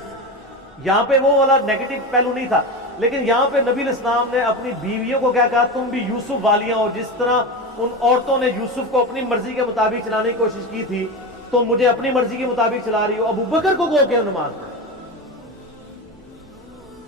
یہاں پہ وہ والا نیگیٹو پہلو نہیں تھا, لیکن یہاں پہ نبی علیہ السلام نے اپنی بیویوں کو کیا کہا, تم بھی یوسف والیاں ہو. جس طرح ان عورتوں نے یوسف کو اپنی مرضی کے مطابق چلانے کی کوشش کی تھی, تو مجھے اپنی مرضی کے مطابق چلا رہی ہو. ابو بکر کو کہو کہ نماز پڑھے.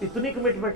اتنی کمٹمنٹ.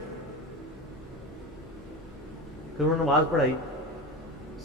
پھر انہوں نے نماز پڑھائی.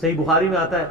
صحیح بخاری میں آتا ہے,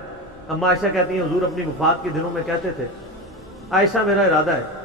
اما عائشہ کہتی ہیں حضور اپنی وفات کے دنوں میں کہتے تھے, عائشہ میرا ارادہ ہے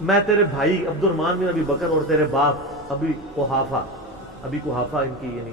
میں تیرے بھائی عبد الرحمن بن ابی بکر اور تیرے باپ ابی قحافہ ان کی یعنی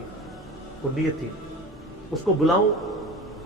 کنیت تھی, اس کو بلاؤں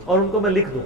اور ان کو میں لکھ دوں.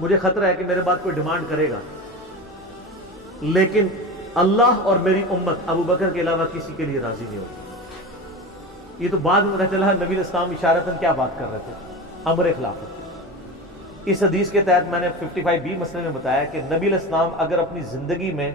مجھے خطرہ ہے کہ میرے بعد کوئی ڈیمانڈ کرے گا, لیکن اللہ اور میری امت ابو بکر کے علاوہ کسی کے لیے راضی نہیں ہوگی. یہ تو بعد میں پتہ چلا نبی علیہ السلام اشارتاً کیا بات کر رہے تھے, امر خلافت. اس حدیث کے تحت میں نے 55B مسئلے میں بتایا کہ نبی علیہ السلام اگر اپنی زندگی میں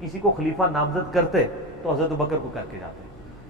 کسی کو خلیفہ نامزد کرتے تو حضرت بکر کو کر کے جاتے,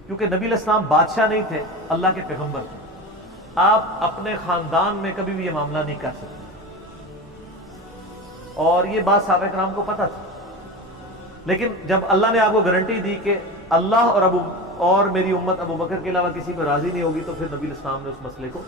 کیونکہ نبی علیہ السلام بادشاہ نہیں تھے, اللہ کے پیغمبر تھے. آپ اپنے خاندان میں کبھی بھی یہ معاملہ نہیں کر سکتے, اور یہ بات صحابہ کرام کو پتہ تھی. لیکن جب اللہ نے آپ کو گارنٹی دی کہ اللہ اور میری امت ابو بکر کے علاوہ کسی پہ راضی نہیں ہوگی, تو پھر نبی علیہ السلام نے اس مسئلے کو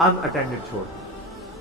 ان اٹینڈڈ چھوڑ دیا.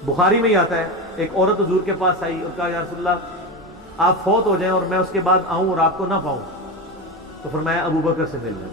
بخاری میں ہی آتا ہے, ایک عورت حضور کے پاس آئی اور کہا یا رسول اللہ آپ فوت ہو جائیں اور میں اس کے بعد آؤں اور آپ کو نہ پاؤں, تو فرمایا ابو بکر سے مل لیں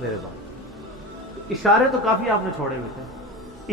میرے بعد. اشارے تو کافی آپ نے چھوڑے ہوئے تھے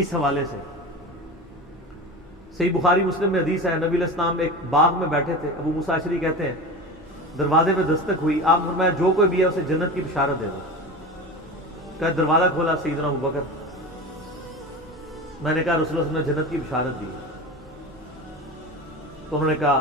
اس حوالے سے. صحیح بخاری مسلم میں حدیث ہے, نبی علیہ السلام ایک باغ میں بیٹھے تھے, ابو موسیٰ اشعری کہتے ہیں دروازے پہ دستک ہوئی, آپ نے فرمایا جو کوئی بھی ہے اسے جنت کی بشارت دے دو. کہا دروازہ کھولا سیدنا ابو بکر. میں نے کہا رسول اللہ صلی اللہ علیہ وسلم نے جنت کی بشارت دی. تو انہوں نے کہا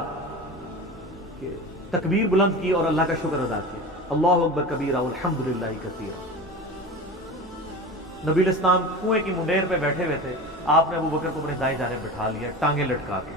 کہ تکبیر بلند کی اور اللہ کا شکر ادا کیا, اللہ اکبر کبیرہ والحمدللہ کثیرہ. نبی علیہ السلام کنویں کی منڈیر پہ بیٹھے ہوئے تھے, آپ نے ابو بکر کو اپنے دائیں جانب بٹھا لیا, ٹانگیں لٹکا کے.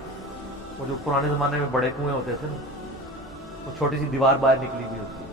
وہ جو پرانے زمانے میں بڑے کنویں ہوتے تھے نا, وہ چھوٹی سی دیوار باہر نکلی ہوئی ہوتی.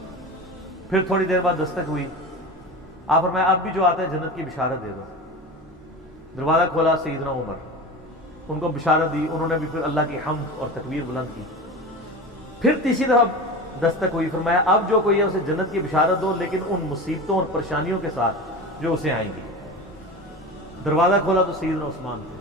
پھر تھوڑی دیر بعد دستک ہوئی, آپ فرمایا اب بھی جو آتا ہے جنت کی بشارت دے دو. دروازہ کھولا سیدنا عمر, ان کو بشارت دی. انہوں نے بھی پھر اللہ کی حمد اور تکبیر بلند کی. پھر تیسری دفعہ دستک ہوئی, فرمایا اب جو کوئی ہے اسے جنت کی بشارت دو, لیکن ان مصیبتوں اور پریشانیوں کے ساتھ جو اسے آئیں گی. دروازہ کھولا تو سیدنا عثمان تھے.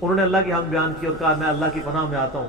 انہوں نے اللہ کی حمد بیان کی اور کہا میں اللہ کی پناہ میں آتا ہوں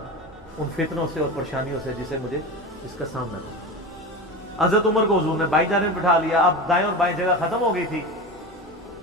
ان فتنوں سے اور پریشانیوں سے جسے مجھے اس کا سامنا کرنا. حضرت عمر کو حضور نے بائیں جانب بٹھا لیا. اب دائیں اور بائیں جگہ ختم ہو گئی تھی,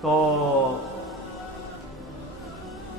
تو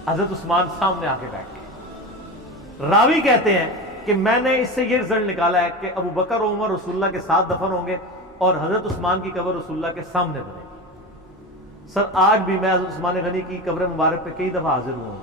حضرت عثمان سامنے آ کے بیٹھ گئے. راوی کہتے ہیں کہ میں نے اس سے یہ رزلٹ نکالا ہے کہ ابو بکر و عمر رسول اللہ کے ساتھ دفن ہوں گے اور حضرت عثمان کی قبر رسول اللہ کے سامنے بنے گی. سر آج بھی میں حضرت عثمان غنی کی قبر مبارک پہ کئی دفعہ حاضر ہوا ہوں,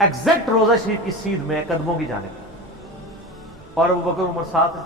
ایگزیکٹ روضہ شریف کی سیدھ میں قدموں کی جانب. اور ابو بکر عمر ساتھ ہیں.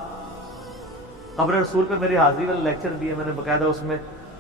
قبر رسول پہ میری حاضری والا لیکچر بھی ہے، میں نے باقاعدہ اس میں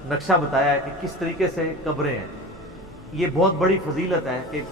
نقشہ بتایا ہے کہ کس طریقے سے قبریں ہیں. یہ بہت بڑی فضیلت ہے کہ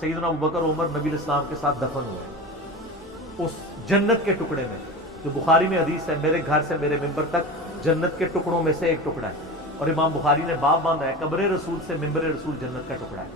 سیدنا ابو بکر عمر نبی الاسلام کے ساتھ دفن ہوئے اس جنت کے ٹکڑے میں، جو بخاری میں حدیث ہے میرے گھر سے میرے ممبر تک جنت کے ٹکڑوں میں سے ایک ٹکڑا ہے. اور امام بخاری نے باب باندھا ہے قبر رسول سے ممبر رسول جنت کا ٹکڑا ہے.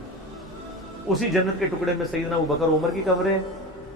اسی جنت کے ٹکڑے میں سیدنا ابو بکر عمر کی قبر ہے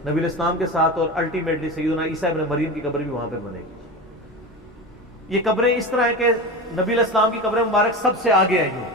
نبی الاسلام کے ساتھ، اور الٹیمیٹلی سیدنا عیسیٰ ابن مریم کی قبر بھی وہاں پہ بنے گی. یہ قبریں اس طرح ہے کہ نبی الاسلام کی قبر مبارک سب سے آگے آئی ہیں،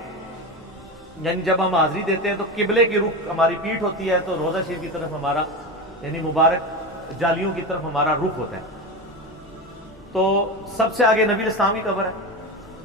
یعنی جب ہم حاضری دیتے ہیں تو قبلے کی رخ ہماری پیٹھ ہوتی ہے، تو روضہ شریف کی طرف ہمارا یعنی مبارک جالیوں کی طرف ہمارا رخ ہوتا ہے. تو سب سے آگے نبی الاسلام کی قبر ہے.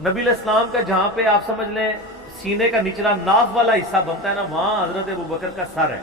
نبی الاسلام کا جہاں پہ آپ سمجھ لیں سینے کا نچلا ناف والا حصہ بنتا ہے نا، وہاں حضرت ابو بکر کا سر ہے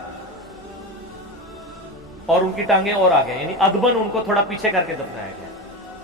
اور ان کی ٹانگیں اور آگے، یعنی ادبن ان کو تھوڑا پیچھے کر کے دفنایا گیا،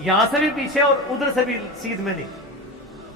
یہاں سے بھی پیچھے اور ادھر سے بھی سیدھ میں نہیں.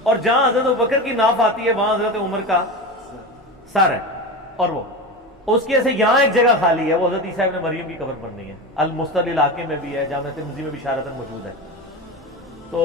اور جہاں حضرت ابو بکر کی ناف آتی ہے وہاں حضرت عمر کا سر ہے. اور وہ اس کی ایسے یہاں ایک جگہ خالی ہے، وہ حضرت عیسیٰ ابن مریم کی قبر بننی ہے. المستل علاقے میں بھی ہے، جامع ترمذی میں بھی اشارتاً موجود ہے. تو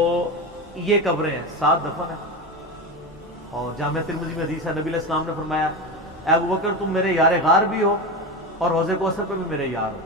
یہ قبریں ہیں، 7 دفن ہیں. اور جامع ترمذی میں حدیث ہے نبی علیہ السلام نے فرمایا اے ابو بکر تم میرے یار غار بھی ہو اور حوض کوثر پہ بھی میرے یار ہو.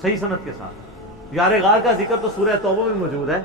صحیح سند کے ساتھ. یار غار کا ذکر تو سورہ توبہ میں موجود ہے،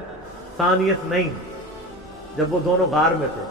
ثانیت نہیں، جب وہ دونوں غار میں تھے.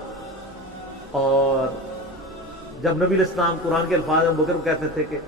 اور جب نبی علیہ السلام قرآن کے الفاظ ابو بکر کو کہتے تھے کہ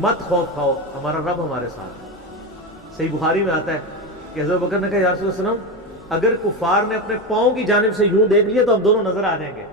مت خوف کھاؤ، ہمارا رب ہمارے ساتھ ہے. صحیح بخاری میں آتا ہے کہ حضرت بکر نے کہا یا رسول اللہ صلی اللہ علیہ وسلم اگر کفار نے اپنے پاؤں کی جانب سے یوں دیکھ لیا تو ہم دونوں نظر آ جائیں گے.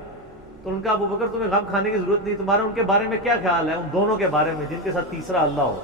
تو ان کا ابو بکر تمہیں غم کھانے کی ضرورت نہیں، تمہارا ان کے بارے میں کیا خیال ہے، ان دونوں کے بارے میں جن کے ساتھ تیسرا اللہ ہو.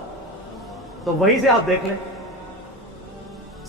تو وہیں سے آپ دیکھ لیں.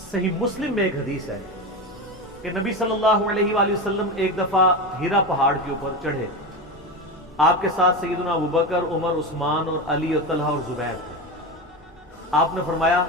صحیح مسلم میں ایک حدیث ہے کہ نبی صلی اللہ علیہ وآلہ وسلم ایک دفعہ ہیرا پہاڑ کے اوپر چڑھے، آپ کے ساتھ سیدنا ابو بکر، عمر، عثمان اور علی اور طلحہ اور زبیر تھے. آپ نے فرمایا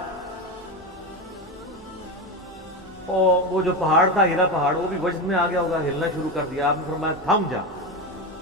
اور وہ جو پہاڑ تھا ہیرا پہاڑ وہ بھی وجد میں آ گیا ہوگا، ہلنا شروع کر دیا. آپ نے فرمایا تھم جا،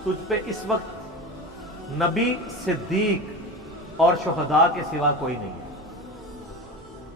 تجھ پہ اس وقت نبی، صدیق اور شہداء کے سوا کوئی نہیں ہے.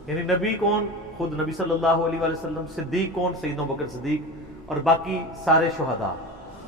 یعنی نبی کون؟ خود نبی صلی اللہ علیہ وآلہ وسلم. صدیق کون؟ سیدنا ابو بکر صدیق. اور باقی سارے شہداء،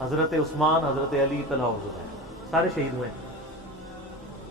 حضرت عثمان، حضرت علی، طلحہ اور زبیر، سارے شہید ہوئے.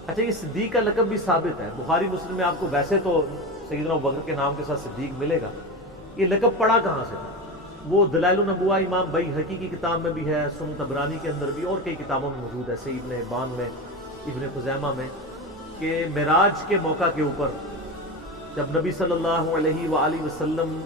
اچھا یہ صدیق کا لقب بھی ثابت ہے بخاری مسلم میں. آپ کو ویسے تو سیدنا ابو بکر کے نام کے ساتھ صدیق ملے گا، یہ لقب پڑا کہاں سے؟ وہ دلائل النبوہ امام بیہقی کی کتاب میں بھی ہے، سنن طبرانی کے اندر بھی، اور کئی کتابوں میں موجود ہے، صحیح ابن حبان میں، ابن خزیمہ میں، کہ معراج کے موقع کے اوپر جب نبی صلی اللہ علیہ وآلہ وسلم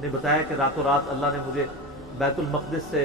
نے بتایا کہ راتوں رات اللہ نے مجھے بیت المقدس سے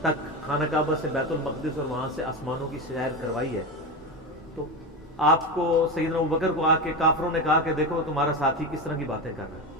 تک، خانہ کعبہ سے بیت المقدس اور وہاں سے آسمانوں کی سیر کروائی ہے، تو آپ کو سیدنا ابو بکر کو آ کے کافروں نے کہا کہ دیکھو تمہارا ساتھی کس طرح کی باتیں کر رہا ہے.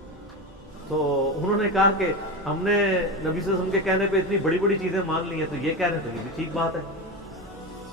تو انہوں نے کہا کہ ہم نے نبی صلی اللہ علیہ وسلم کے کہنے پہ اتنی بڑی بڑی چیزیں مان لی ہیں، تو یہ کہہ رہے ہیں تو یہ بھی ٹھیک بات ہے.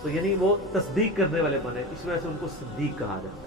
تو یعنی وہ تصدیق کرنے والے بنے، اس وجہ سے ان کو صدیق کہا جاتا ہے.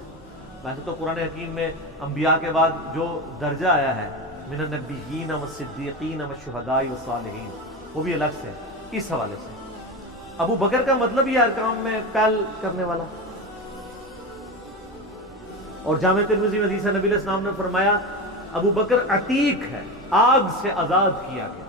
ویسے تو قرآن حکیم میں انبیاء کے بعد جو درجہ آیا ہے من النبیین والصدیقین والشہداء والصالحین، وہ بھی الگ سے اس حوالے سے. ابو بکر کا مطلب ہی ہر کام میں پہل کرنے والا. اور جامع ترمذی میں حدیث ہے نبی علیہ السلام نے فرمایا ابو بکر عتیق ہے، آگ سے آزاد کیا گیا.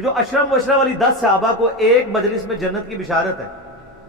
جو اشرم وشرم والی 10 صحابہ کو ایک مجلس میں جنت کی بشارت ہے،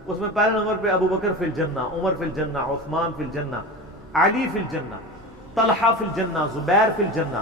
اس میں پہلے نمبر پہ ابو بکر فی الجنہ، عمر فی الجنہ، عثمان فی الجنہ، علی فی الجنہ، طلحہ فی الجنہ، زبیر فی الجنہ،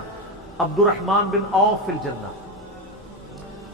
عبد الرحمن بن عوف فی الجنہ،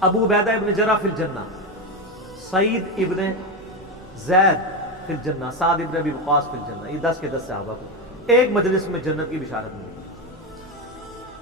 ابو عبیدہ ابن جرح فی الجنہ، سعید ابن زید فی الجنہ، سعد ابن ابی وقاص فی الجنہ. یہ 10 کے 10 صحابہ کو ایک مجلس میں جنت کی بشارت ملی.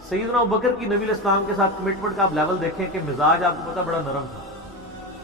سیدنا ابو بکر کی نبی علیہ السلام کے ساتھ کمٹمنٹ کا آپ لیول دیکھیں کہ مزاج آپ کو پتہ بڑا نرم تھا،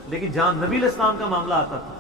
لیکن جہاں نبی علیہ السلام کا معاملہ آتا تھا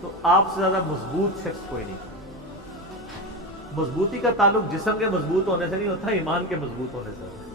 تو آپ سے زیادہ مضبوط شخص کوئی نہیں تھا. مضبوطی کا تعلق جسم کے مضبوط ہونے سے نہیں ہوتا، ایمان کے مضبوط ہونے سے ہوتا ہے.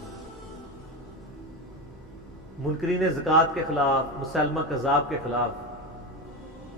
منکرین زکوٰۃ کے خلاف، مسلمہ کذاب کے خلاف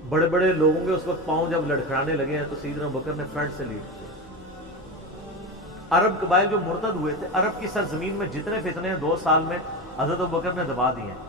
بڑے بڑے لوگوں کے اس وقت پاؤں جب لڑکھڑانے لگے ہیں تو سیدنا ابو بکر نے فرنٹ سے لیڈ کیا. عرب قبائل جو مرتد ہوئے تھے، عرب کی سرزمین میں جتنے فتنے ہیں 2 سال میں حضرت ابو بکر نے دبا دیے ہیں.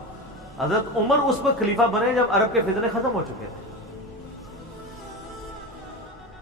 حضرت عمر اس وقت خلیفہ بنے جب عرب کے فتنے ختم ہو چکے تھے.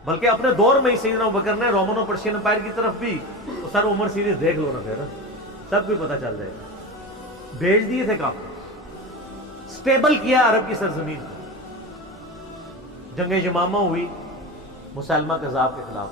بلکہ اپنے دور میں ہی سیدنا ابوبکر نے رومن اور پرشین امپائر کی طرف بھی تو سر عمر سیریز دیکھ لو نا، پھر سب کوئی پتہ چل جائے گا، بھیج دیے تھے کافر، سٹیبل کیا عرب کی سرزمین کو۔ جنگ یمامہ ہوئی مسلمہ کذاب کے خلاف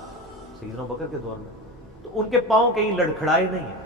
سیدنا ابوبکر کے دور میں، تو ان کے پاؤں کہیں لڑکھڑائے نہیں ہیں،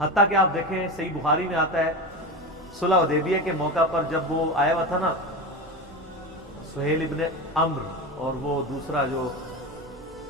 حتیٰ کہ آپ دیکھیں صحیح بخاری میں آتا ہے صلح حدیبیہ کے موقع پر جب وہ آیا ہوا تھا نا سہیل ابن عمرو اور وہ دوسرا جو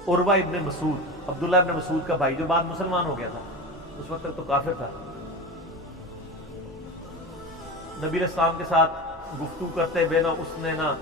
عروہ ابن مسعود، عبداللہ ابن مسعود کا بھائی جو بعد مسلمان ہو گیا تھا، اس وقت تک تو کافر تھا، نبی علیہ السلام کے ساتھ گفتگو کرتے بے نا اس نے نا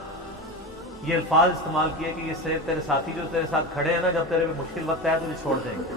یہ الفاظ استعمال کیے کہ یہ تیرے ساتھی جو تیرے ساتھ کھڑے ہیں نا، جب تیرے میں مشکل وقت آیا تو یہ چھوڑ دیں گے۔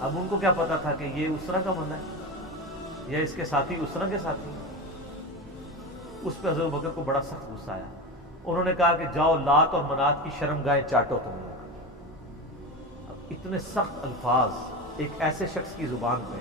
اب ان کو کیا پتا تھا کہ یہ اسرا کا بندہ ہے یا اس کے ساتھی اسرا کے ساتھی، اس پہ حضرت ابوبکر کو بڑا سخت غصہ آیا۔ انہوں نے کہا کہ جاؤ لات اور منات کی شرمگاہیں چاٹو تم لوگ۔ اب اتنے سخت الفاظ ایک ایسے شخص کی زبان پہ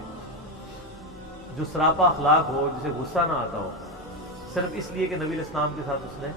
جو سراپا اخلاق ہو، جسے غصہ نہ آتا ہو، صرف اس لیے کہ نبی علیہ السلام کے ساتھ اس نے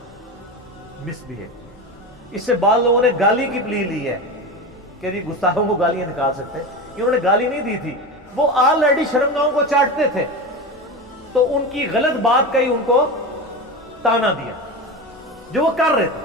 مس بھی ہے۔ اس سے بعض لوگوں نے گالی کی پلی لی ہے کہ جی گستاخوں کو گالیاں نکال سکتے ہیں، انہوں نے گالی نہیں دی تھی، وہ آلریڈی شرمگاہوں کو چاٹتے تھے، تو ان کی غلط بات کا ہی ان کو تانا دیا جو وہ کر رہے تھے۔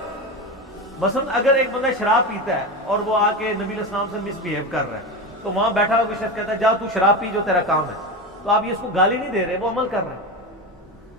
مثلا اگر ایک بندہ شراب پیتا ہے اور وہ آ کے نبی علیہ السلام سے مس بہیو کر رہا ہے، تو وہاں بیٹھا ہوا کوئی شخص کہتا ہے جاؤ تو شراب پی جو تیرا کام ہے، تو آپ یہ اس کو گالی نہیں دے رہے، وہ عمل کر رہے ہیں۔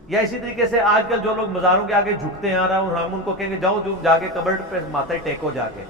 یا اسی طریقے سے آج کل جو لوگ مزاروں کے آگے جھکتے ہیں اور ہم ان کو کہیں گے جاؤ جو جا کے قبر پہ ماتھا ٹیکو جا کے،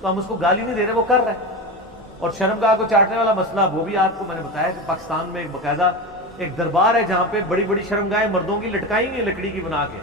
تو ہم اس کو گالی نہیں دے رہے، وہ کر رہے ہیں۔ اور شرمگاہ کو چاٹنے والا مسئلہ وہ بھی آپ کو میں نے بتایا کہ پاکستان میں ایک باقاعدہ ایک دربار ہے جہاں پہ بڑی بڑی شرمگاہیں مردوں کی لٹکائی ہوئی لکڑی کی بنا کے،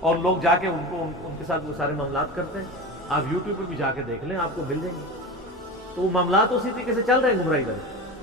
اور لوگ جا کے ان کے ساتھ وہ سارے معاملات کرتے ہیں۔ آپ یوٹیوب پہ بھی جا کے دیکھ لیں، آپ کو مل جائیں گے۔ تو وہ معاملات اسی طریقے سے چل رہے ہیں گمراہی والے،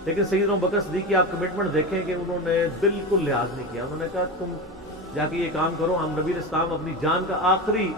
لیکن سیدنا ابوبکر صدیق کی آپ کمٹمنٹ دیکھیں کہ انہوں نے بالکل لحاظ نہیں کیا۔ انہوں نے کہا تم جا کے یہ کام کرو، ہم نبی علیہ السلام اپنی جان کا آخری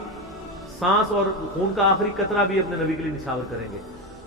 سانس اور خون کا آخری قطرہ بھی اپنے نبی کے لیے نچھاور کریں گے۔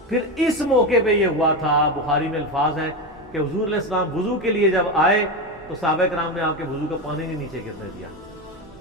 پھر اس موقع پہ یہ ہوا تھا، بخاری میں الفاظ ہیں کہ حضور علیہ السلام وضو کے لیے جب آئے تو صحابہ کرام نے آپ کے وضو کا پانی نہیں نیچے گرنے دیا،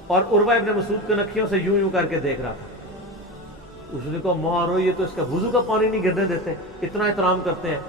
اور عروہ ابن مسعود کو نکھیوں سے یوں کر کے دیکھ رہا تھا۔ اس نے کہا مارو، یہ تو اس کا وضو کا پانی نہیں گرنے دیتے، اتنا احترام کرتے ہیں۔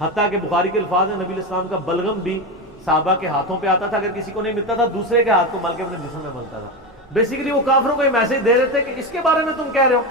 حتیٰ کہ بخاری کے الفاظ ہیں نبی علیہ السلام کا بلغم بھی صحابہ کے ہاتھوں پہ آتا تھا، اگر کسی کو نہیں ملتا تھا دوسرے کے ہاتھ کو مل کے اپنے جسم میں ملتا تھا۔ بیسیکلی وہ کافروں کو یہ میسج دے رہے تھے کہ اس کے بارے میں تم کہہ رہے ہو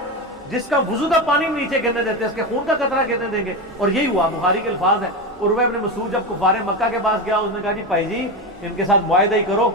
جس کا وضو کا پانی نیچے گرنے دیتے، اس کے خون کا قطرہ گرنے دیں گے؟ اور یہی ہوا، بخاری کے الفاظ ہیں۔ عروہ ابن مسعود جب کفار مکہ کے پاس گیا، اس نے کہا جی بھائی جی ان کے ساتھ معاہدہ ہی کرو،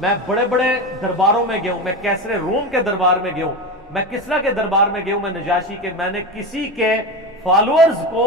میں بڑے بڑے درباروں میں گیا ہوں، میں کیسرے روم کے دربار میں گیا ہوں، میں کسرا کے دربار میں گیا ہوں، میں نجاشی کے، میں نے کسی کے فالوورز کو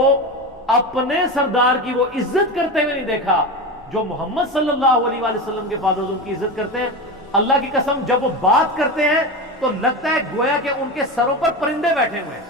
اپنے سردار کی وہ عزت کرتے ہوئے نہیں دیکھا جو محمد صلی اللہ علیہ وآلہ وسلم کے فالوورز ان کی عزت کرتے ہیں۔ اللہ کی قسم جب وہ بات کرتے ہیں تو لگتا ہے گویا کہ ان کے سروں پر پرندے بیٹھے ہوئے ہیں،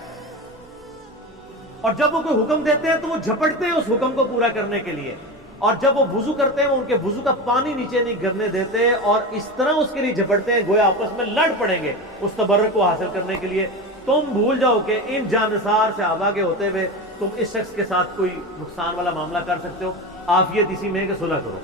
اور جب وہ کوئی حکم دیتے ہیں تو وہ جھپٹتے ہیں اس حکم کو پورا کرنے کے لیے، اور جب وہ وضو کرتے ہیں وہ ان کے وضو کا پانی نیچے نہیں گرنے دیتے، اور اس طرح اس کے لیے جھپٹتے ہیں گویا آپس میں لڑ پڑیں گے اس تبرک کو حاصل کرنے کے لیے۔ تم بھول جاؤ کہ ان جانثار صحابہ کے ہوتے ہوئے تم اس شخص کے ساتھ کوئی نقصان والا معاملہ کر سکتے ہو، عافیت اسی میں کہ صلح کرو۔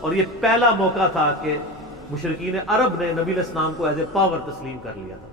اور یہ پہلا موقع تھا کہ مشرکین عرب نے نبی علیہ السلام کو ایز اے پاور تسلیم کر لیا تھا۔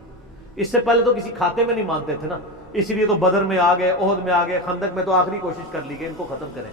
اس سے پہلے تو کسی کھاتے میں نہیں مانتے تھے نا، اس لیے تو بدر میں آ گئے، احد میں آ گئے، خندق میں تو آخری کوشش کر لی کہ ان کو ختم کریں۔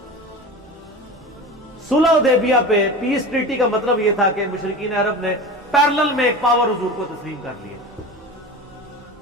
صلح حدیبیہ پہ پیس ٹریٹی کا مطلب یہ تھا کہ مشرکین عرب نے پیرلل میں ایک پاور حضور کو تسلیم کر لیا،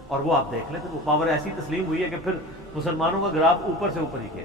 اور وہ آپ دیکھ لیں تو وہ پاور ایسی تسلیم ہوئی ہے کہ پھر مسلمانوں کا گراف اوپر سے اوپر ہی گیا۔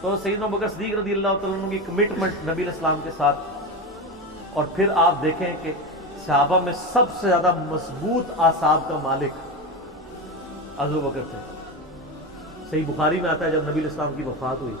تو سیدنا ابوبکر صدیق رضی اللہ تعالیٰ عنہ کی کمٹمنٹ نبی علیہ السلام کے ساتھ، اور پھر آپ دیکھیں کہ صحابہ میں سب سے زیادہ مضبوط اعصاب کا مالک حضرت ابوبکر تھے۔ صحیح بخاری میں آتا ہے جب نبی علیہ السلام کی وفات ہوئی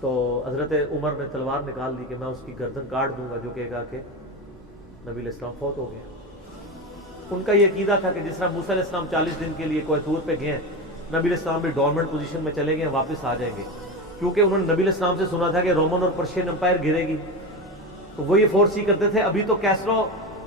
تو حضرت عمر نے تلوار نکال دی کہ میں اس کی گردن کاٹ دوں گا جو کہے گا کہ نبی علیہ السلام فوت ہو گیا۔ ان کا یہ عقیدہ تھا کہ جس طرح موسیٰ علیہ السلام 40 دن کے لیے کوہ طور پہ گئے ہیں، نبی علیہ السلام بھی ڈورمنٹ پوزیشن میں چلے گئے، واپس آ جائیں گے، کیونکہ انہوں نے نبی علیہ السلام سے سنا تھا کہ رومن اور پرشین امپائر گرے گی، تو وہ یہ فورس ہی کرتے تھے ابھی تو کیسرو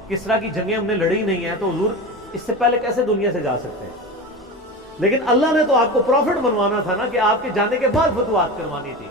کسرا کی جنگیں ہم نے لڑی نہیں ہیں، تو حضور اس سے پہلے کیسے دنیا سے جا سکتے ہیں؟ لیکن اللہ نے تو آپ کو پروفٹ بنوانا تھا نا، کہ آپ کے جانے کے بعد فتوحات کروانی تھی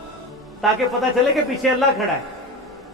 تاکہ پتہ چلے کہ پیچھے اللہ کھڑا ہے۔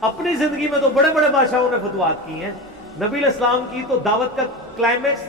اپنی زندگی میں تو بڑے بڑے بادشاہوں نے فتوحات کی ہیں، نبی علیہ السلام کی تو دعوت کا کلائمیکس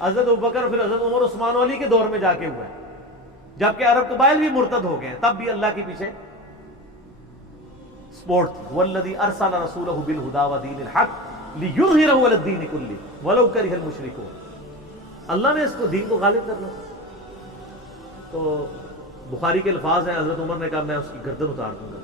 حضرت ابوبکر پھر حضرت عمر عثمان علی کے دور میں جا کے ہوا ہے، جبکہ عرب قبائل بھی مرتد ہو گئے ہیں، تب بھی اللہ کے پیچھے سپورٹ تھی۔ والذی ارسل رسولہ بالہدی ودین الحق لیظہرہ علی الدین کلہ ولو کرہ المشرکون، اللہ نے اس کو دین کو غالب کرنا تھا۔ تو بخاری کے الفاظ ہیں، حضرت عمر نے کہا میں اس کی گردن اتار دوں گا۔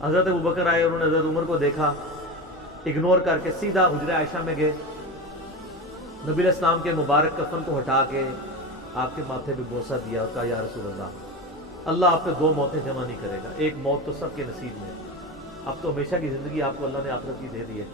حضرت ابوبکر آئے، انہوں نے حضرت عمر کو دیکھا، اگنور کر کے سیدھا حجرہ عائشہ میں گئے، نبی علیہ السلام کے مبارک کفن کو ہٹا کے آپ کے ماتھے پہ بوسہ دیا اور کہا یا رسول اللہ آپ پہ دو موتیں جمع نہیں کرے گا، ایک موت تو سب کے نصیب میں ہے، اب تو ہمیشہ کی زندگی آپ کو اللہ نے آخرت کی دے دی ہے۔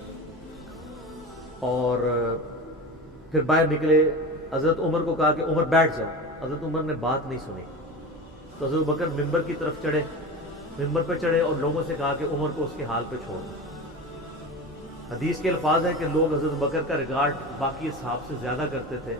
اور پھر باہر نکلے، حضرت عمر کو کہا کہ عمر بیٹھ جاؤ، حضرت عمر نے بات نہیں سنی، تو حضرت بکر ممبر کی طرف چڑھے، ممبر پہ چڑھے اور لوگوں سے کہا کہ عمر کو اس کے حال پہ چھوڑ دو۔ حدیث کے الفاظ ہیں کہ لوگ حضرت بکر کا ریگارڈ باقی اصحاب سے زیادہ کرتے تھے،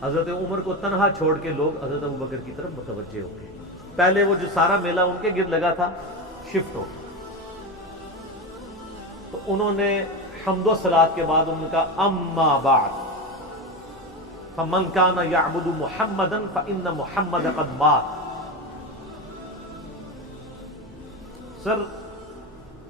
حضرت عمر کو تنہا چھوڑ کے لوگ حضرت ابو بکر کی طرف متوجہ ہو گئے۔ پہلے وہ جو سارا میلہ ان کے گرد لگا تھا شفٹ ہو گیا، تو انہوں نے حمد و صلات کے بعد ان کا اما بعد فمن کان یعبد محمدا فإن محمد قد مات۔ سر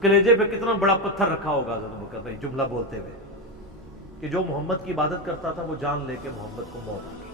کلیجے پہ کتنا بڑا پتھر رکھا ہوگا حضرت بکر نے جملہ بولتے ہوئے کہ جو محمد کی عبادت کرتا تھا وہ جان لے کے محمد کو موت آ گئی۔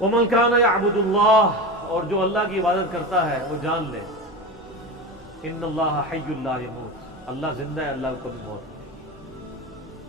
ومن کان یعبد اللہ، اور جو اللہ کی عبادت کرتا ہے وہ جان لے ان اللہ حی لا یموت، اللہ زندہ ہے، اللہ کو کبھی موت نہیں۔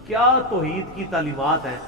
کیا توحید کی تعلیمات ہیں،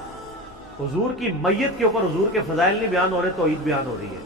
حضور کی میت کے اوپر حضور کے فضائل نہیں بیان ہو رہے، توحید بیان ہو رہی ہے۔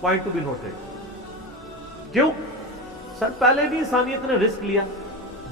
Point to be noted. کیوں؟ سر پہلے بھی انسانیت نے رسک لیا،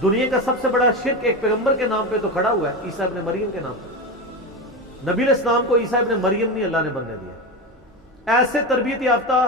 دنیا کا سب سے بڑا شرک ایک پیغمبر کے نام پہ تو کھڑا ہوا ہے، عیسیٰ ابن مریم کے نام پہ۔ نبی علیہ السلام کو عیسیٰ ابن مریم نہیں اللہ نے بننے دیا۔ ایسے تربیت یافتہ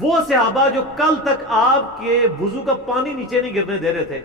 وہ صحابہ جو کل تک آپ کے وضو کا پانی نیچے نہیں گرنے دے رہے تھے،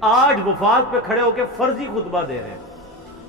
آج وفات پہ کھڑے ہو کے فرضی خطبہ دے رہے ہیں۔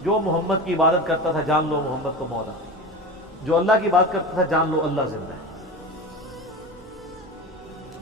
جو محمد کی عبادت کرتا تھا جان لو محمد کو موت آ گئی، جو اللہ کی بات کرتا تھا جان لو اللہ زندہ ہے۔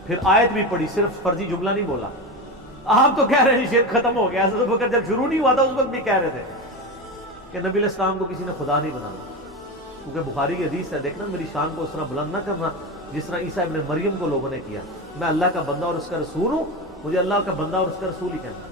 پھر آیت بھی پڑھی، صرف فرضی جملہ نہیں بولا۔ آپ تو کہہ رہے ہیں شرک ختم ہو گیا، حضرت بکر جب شروع نہیں ہوا تھا اس وقت بھی کہہ رہے تھے کہ نبی علیہ السلام کو کسی نے خدا نہیں بنانا، کیونکہ بخاری کی حدیث ہے، دیکھنا میری شان کو اس طرح بلند نہ کرنا جس طرح عیسیٰ ابن مریم کو لوگوں نے کیا، میں اللہ کا بندہ اور اس کا رسول ہوں، مجھے اللہ کا بندہ اور اس کا رسول ہی کہنا۔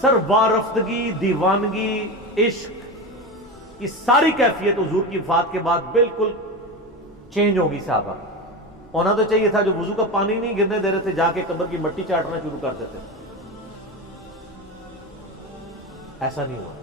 سر وارفتگی، دیوانگی، عشق، یہ ساری کیفیت حضور کی وفات کے بعد بالکل چینج ہوگی۔ صحابہ ہونا تو چاہیے تھا جو وضو کا پانی نہیں گرنے دے رہے تھے جا کے قبر کی مٹی چاٹنا شروع کر دیتے، ایسا نہیں ہوا۔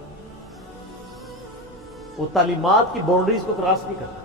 وہ تعلیمات کی باؤنڈریز کو کراس نہیں کرنا۔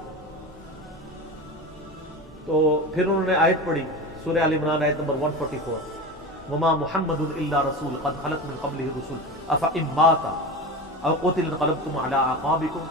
تو پھر انہوں نے آیت پڑھی، سورہ آل عمران آیت نمبر 144، وما محمد الا رسول قد خلت من قبلہ الرسل افإن مات او قتل انقلبتم علی اعقابکم،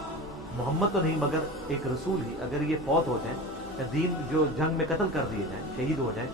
محمد تو نہیں مگر ایک رسول ہی، اگر یہ فوت ہو جائیں یا دین جو جنگ میں قتل کر دیے جائیں، شہید ہو جائیں،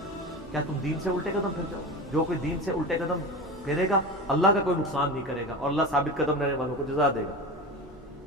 کیا تم دین سے الٹے قدم پھر جاؤ؟ جو کوئی دین سے الٹے قدم پھیرے گا اللہ کا کوئی نقصان نہیں کرے گا اور اللہ ثابت قدم رہنے والوں کو جزا دے گا۔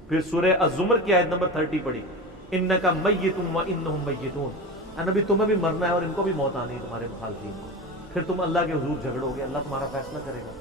پھر سورہ الزمر کی آیت نمبر 30 پڑھی، انک میت وانہم میتون، اے نبی تمہیں بھی مرنا ہے اور ان کو بھی موت آنی ہے تمہارے مخالفین کو، پھر تم اللہ کے حضور جھگڑو گے، اللہ تمہارا فیصلہ کرے گا۔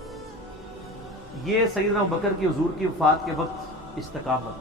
یہ سیدنا ابوبکر کی حضور کی وفات کے وقت استقامت۔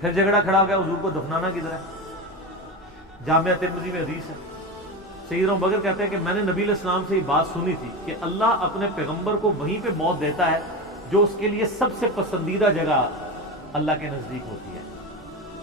پھر جھگڑا کھڑا ہو گیا حضور کو دفنانا کدھر ہے؟ جامعہ ترمذی میں حدیث ہے، سیدنا ابوبکر کہتے ہیں کہ میں نے نبی علیہ السلام سے یہ بات سنی تھی کہ اللہ اپنے پیغمبر کو وہیں پہ موت دیتا ہے جو اس کے لیے سب سے پسندیدہ جگہ اللہ کے نزدیک ہوتی ہے،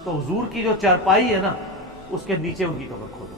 تو حضور کی جو چارپائی ہے نا اس کے نیچے ان کی قبر کھودو،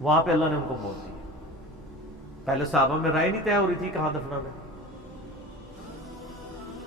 وہاں پہ اللہ نے ان کو موت دی۔ پہلے صحابہ میں رائے نہیں طے ہو رہی تھی کہاں دفنانا۔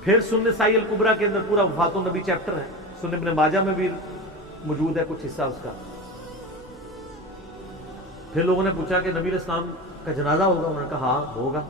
پھر سنن نسائی الکبریٰ کے اندر پورا وفات النبی چیپٹر ہے، سنن ابن ماجہ میں بھی موجود ہے کچھ حصہ اس کا۔ پھر لوگوں نے پوچھا کہ نبی علیہ السلام کا جنازہ ہوگا، انہوں نے کہا ہاں ہوگا۔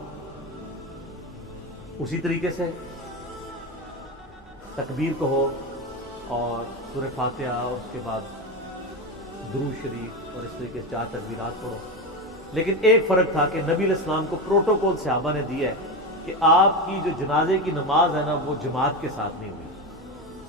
اسی طریقے سے تکبیر کہو اور سورہ فاتحہ اور اس کے بعد درود شریف اور اس طریقے سے 4 تکبیرات پڑھو، لیکن ایک فرق تھا کہ نبی علیہ السلام کو پروٹوکول صحابہ نے دیا ہے کہ آپ کی جو جنازے کی نماز ہے نا وہ جماعت کے ساتھ نہیں ہوئی۔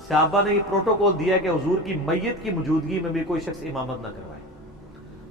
صحابہ نے یہ پروٹوکول دیا کہ حضور کی میت کی موجودگی میں بھی کوئی شخص امامت نہ کروائے۔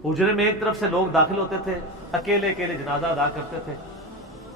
حجرے میں ایک طرف سے لوگ داخل ہوتے تھے، اکیلے اکیلے جنازہ ادا کرتے تھے.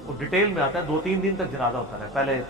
وہ ڈیٹیل میں آتا ہے، 2-3 دن تک جنازہ ہوتا رہا. پہلے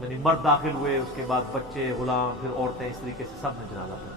یعنی مرد داخل ہوئے، اس کے بعد بچے، غلام، پھر عورتیں، اس طریقے سے سب نے جنازہ پڑھا.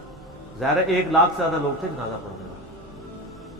ظاہر ہے 1 لاکھ سے زیادہ لوگ تھے جنازہ پڑھنے والے.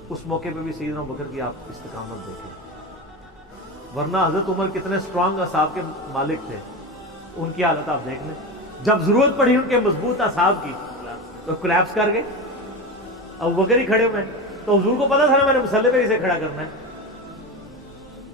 اس موقع پہ بھی سیدنا ابوبکر کی آپ استقامت دیکھیں. ورنہ حضرت عمر کتنے اسٹرانگ اصحاب کے مالک تھے، ان کی حالت آپ دیکھ لیں. جب ضرورت پڑی ان کے مضبوط اصحاب کی تو کولیپس کر گئے. ابوبکر ہی کھڑے ہوئے، تو حضور کو پتا تھا نا میں نے مصلی پہ اسے کھڑا کرنا ہے.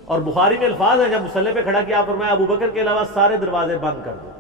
اور بخاری میں الفاظ ہیں، جب مصلی پہ کھڑا کیا فرمایا ابوبکر کے علاوہ سارے دروازے بند کر دو،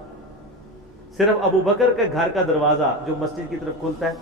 صرف ابوبکر کے گھر کا دروازہ جو مسجد کی طرف کھلتا ہے،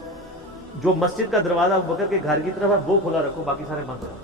جو مسجد کا دروازہ ابوبکر کے گھر کی طرف ہے وہ کھلا رکھو، باقی سارے بند رکھو.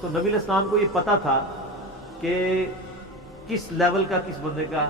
تو نبی علیہ السلام کو یہ پتا تھا کہ کس لیول کا کس بندے کا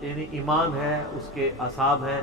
یعنی ایمان ہے، اس کے اعصاب ہیں.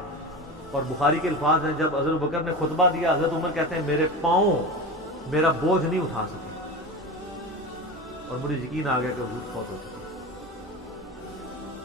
اور بخاری کے الفاظ ہیں، جب حضرت ابوبکر نے خطبہ دیا، حضرت عمر کہتے ہیں میرے پاؤں میرا بوجھ نہیں اٹھا سکے، اور مجھے یقین آ گیا کہ حضور فوت ہو چکے.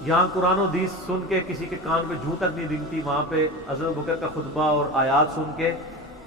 یہاں قرآن و حدیث سن کے کسی کے کان پہ جھو تک نہیں دنگتی، وہاں پہ حضرت ابوبکر کا خطبہ اور آیات سن کے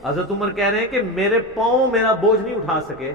حضرت عمر کہہ رہے ہیں کہ میرے پاؤں میرا بوجھ نہیں اٹھا سکے،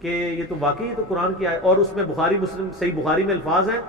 کہ یہ تو واقعی تو قرآن کی آیت. اور اس میں بخاری مسلم صحیح بخاری میں الفاظ ہیں،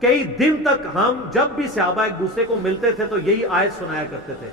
کئی دن تک ہم جب بھی صحابہ ایک دوسرے کو ملتے تھے تو یہی آیت سنایا کرتے تھے،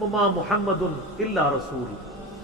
وما محمد الا رسول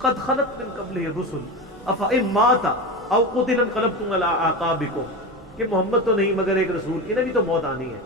قد خلت من قبلہ الرسل افئن مات او قتل انقلبتم علی اعقابکم، کہ محمد تو نہیں مگر ایک رسول، انہیں بھی تو موت آنی ہے،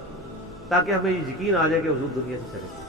تاکہ ہمیں یہ یقین آ جائے کہ حضور دنیا سے چلے گئے.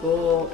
تو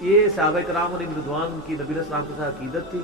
یہ صحابہ کرام علیہ رضوان کی نبی علیہ السلام کے ساتھ عقیدت تھی.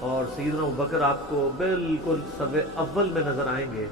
اور سیدنا ابوبکر آپ کو بالکل سب اول میں نظر آئیں گے،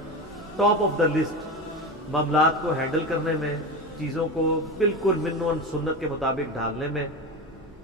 ٹاپ آف دا لسٹ، معاملات کو ہینڈل کرنے میں، چیزوں کو بالکل من و سنت کے مطابق ڈھالنے میں،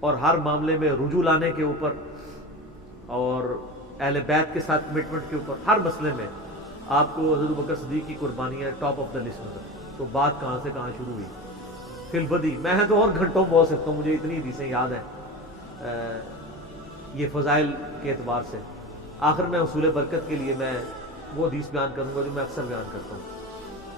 اور ہر معاملے میں رجوع لانے کے اوپر، اور اہل بیت کے ساتھ کمٹمنٹ کے اوپر، ہر مسئلے میں آپ کو حضرت ابوبکر صدیق کی قربانیاں ٹاپ آف دا لسٹ نظر. تو بات کہاں سے کہاں شروع ہوئی، فی البدی. میں تو اور گھنٹوں بول سکتا ہوں، مجھے اتنی حدیثیں یاد ہیں یہ فضائل کے اعتبار سے. آخر میں حصول برکت کے لیے میں وہ حدیث بیان کروں گا جو میں اکثر بیان کرتا ہوں.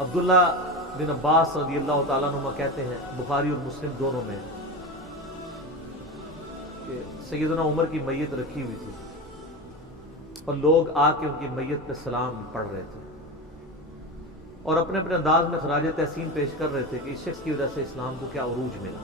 عبداللہ بن عباس رضی اللہ تعالیٰ عنہ کہتے ہیں، بخاری اور مسلم دونوں میں، کہ سیدنا عمر کی میت رکھی ہوئی تھی اور لوگ آ کے ان کی میت پہ سلام پڑھ رہے تھے اور اپنے اپنے انداز میں خراج تحسین پیش کر رہے تھے کہ اس شخص کی وجہ سے اسلام کو کیا عروج ملا.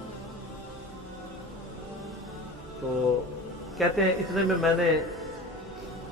تو کہتے ہیں اتنے میں نے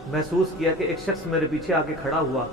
محسوس کیا کہ ایک شخص میرے پیچھے آ کے کھڑا ہوا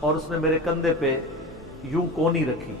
اور اس نے میرے کندھے پہ یوں کونی رکھی،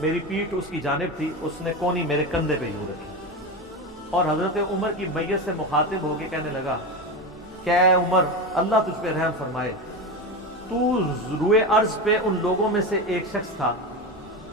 میری پیٹھ اس کی جانب تھی، اس نے کونی میرے کندھے پہ یوں رکھی، اور حضرت عمر کی میت سے مخاطب ہو کے کہنے لگا کہ اے عمر، اللہ تجھ پہ رحم فرمائے، تو روئے ارض پہ ان لوگوں میں سے ایک شخص تھا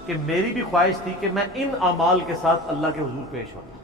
کہ میری بھی خواہش تھی کہ میں ان اعمال کے ساتھ اللہ کے حضور پیش ہوتا،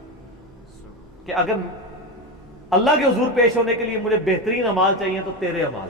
کہ اگر اللہ کے حضور پیش ہونے کے لیے مجھے بہترین اعمال چاہیے تو تیرے اعمال.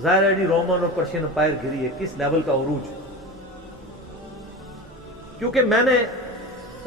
ظاہر ہے جی رومن اور پرشین امپائر گری ہے، کس لیول کا عروج. کیونکہ میں نے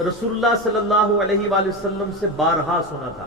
رسول اللہ صلی اللہ علیہ وآلہ وسلم سے بارہا سنا تھا،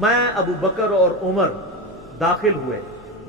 میں ابو بکر اور عمر داخل ہوئے،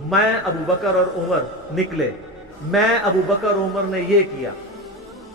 میں ابو بکر اور عمر نکلے، میں ابو بکر اور عمر نے یہ کیا.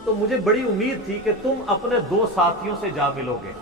تو مجھے بڑی امید تھی کہ تم اپنے 2 ساتھیوں سے جا ملو گے،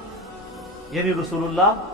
یعنی رسول اللہ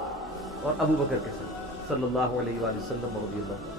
اور ابو بکر کے ساتھ صلی اللہ علیہ وآلہ وسلم رضی اللہ.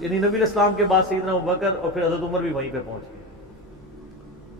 یعنی نبی علیہ السلام کے بعد سیدنا ابو بکر اور پھر حضرت عمر بھی وہیں پہ پہنچ گئے.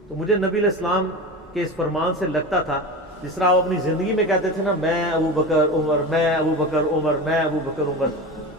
تو مجھے نبی علیہ السلام کے اس فرمان سے لگتا تھا جس طرح آپ اپنی زندگی میں کہتے تھے نا، میں ابو بکر عمر، میں ابو بکر عمر، میں ابو بکر عمر.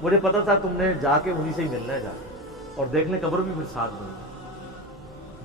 مجھے پتا تھا تم نے جا کے انہی سے ہی ملنا ہے، جا کے اور دیکھ لیں قبر بھی پھر ساتھ میں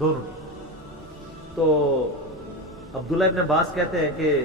دونوں. تو عبداللہ ابن عباس کہتے ہیں کہ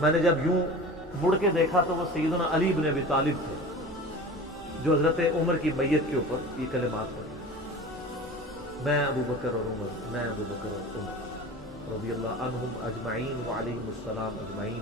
میں نے جب یوں مڑ کے دیکھا تو وہ سیدنا علی بن ابی طالب تھے جو حضرت عمر کی میت کے اوپر یہ کلمات پڑھے، میں ابو بکر اور عمر، میں ابو بکر اور عمر رضی اللہ عنہم اجمعین وعلیہم السلام اجمعین.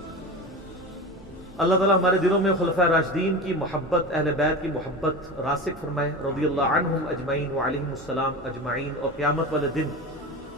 اللہ تعالیٰ ہمارے دلوں میں خلفائے راشدین کی محبت، اہل بیت کی محبت راسخ فرمائے رضی اللہ عنہم اجمعین وعلیہم السلام اجمعین، اور قیامت والے دن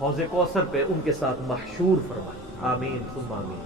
حوض کوثر پہ ان کے ساتھ محشور فرمائے. آمین ثم آمین.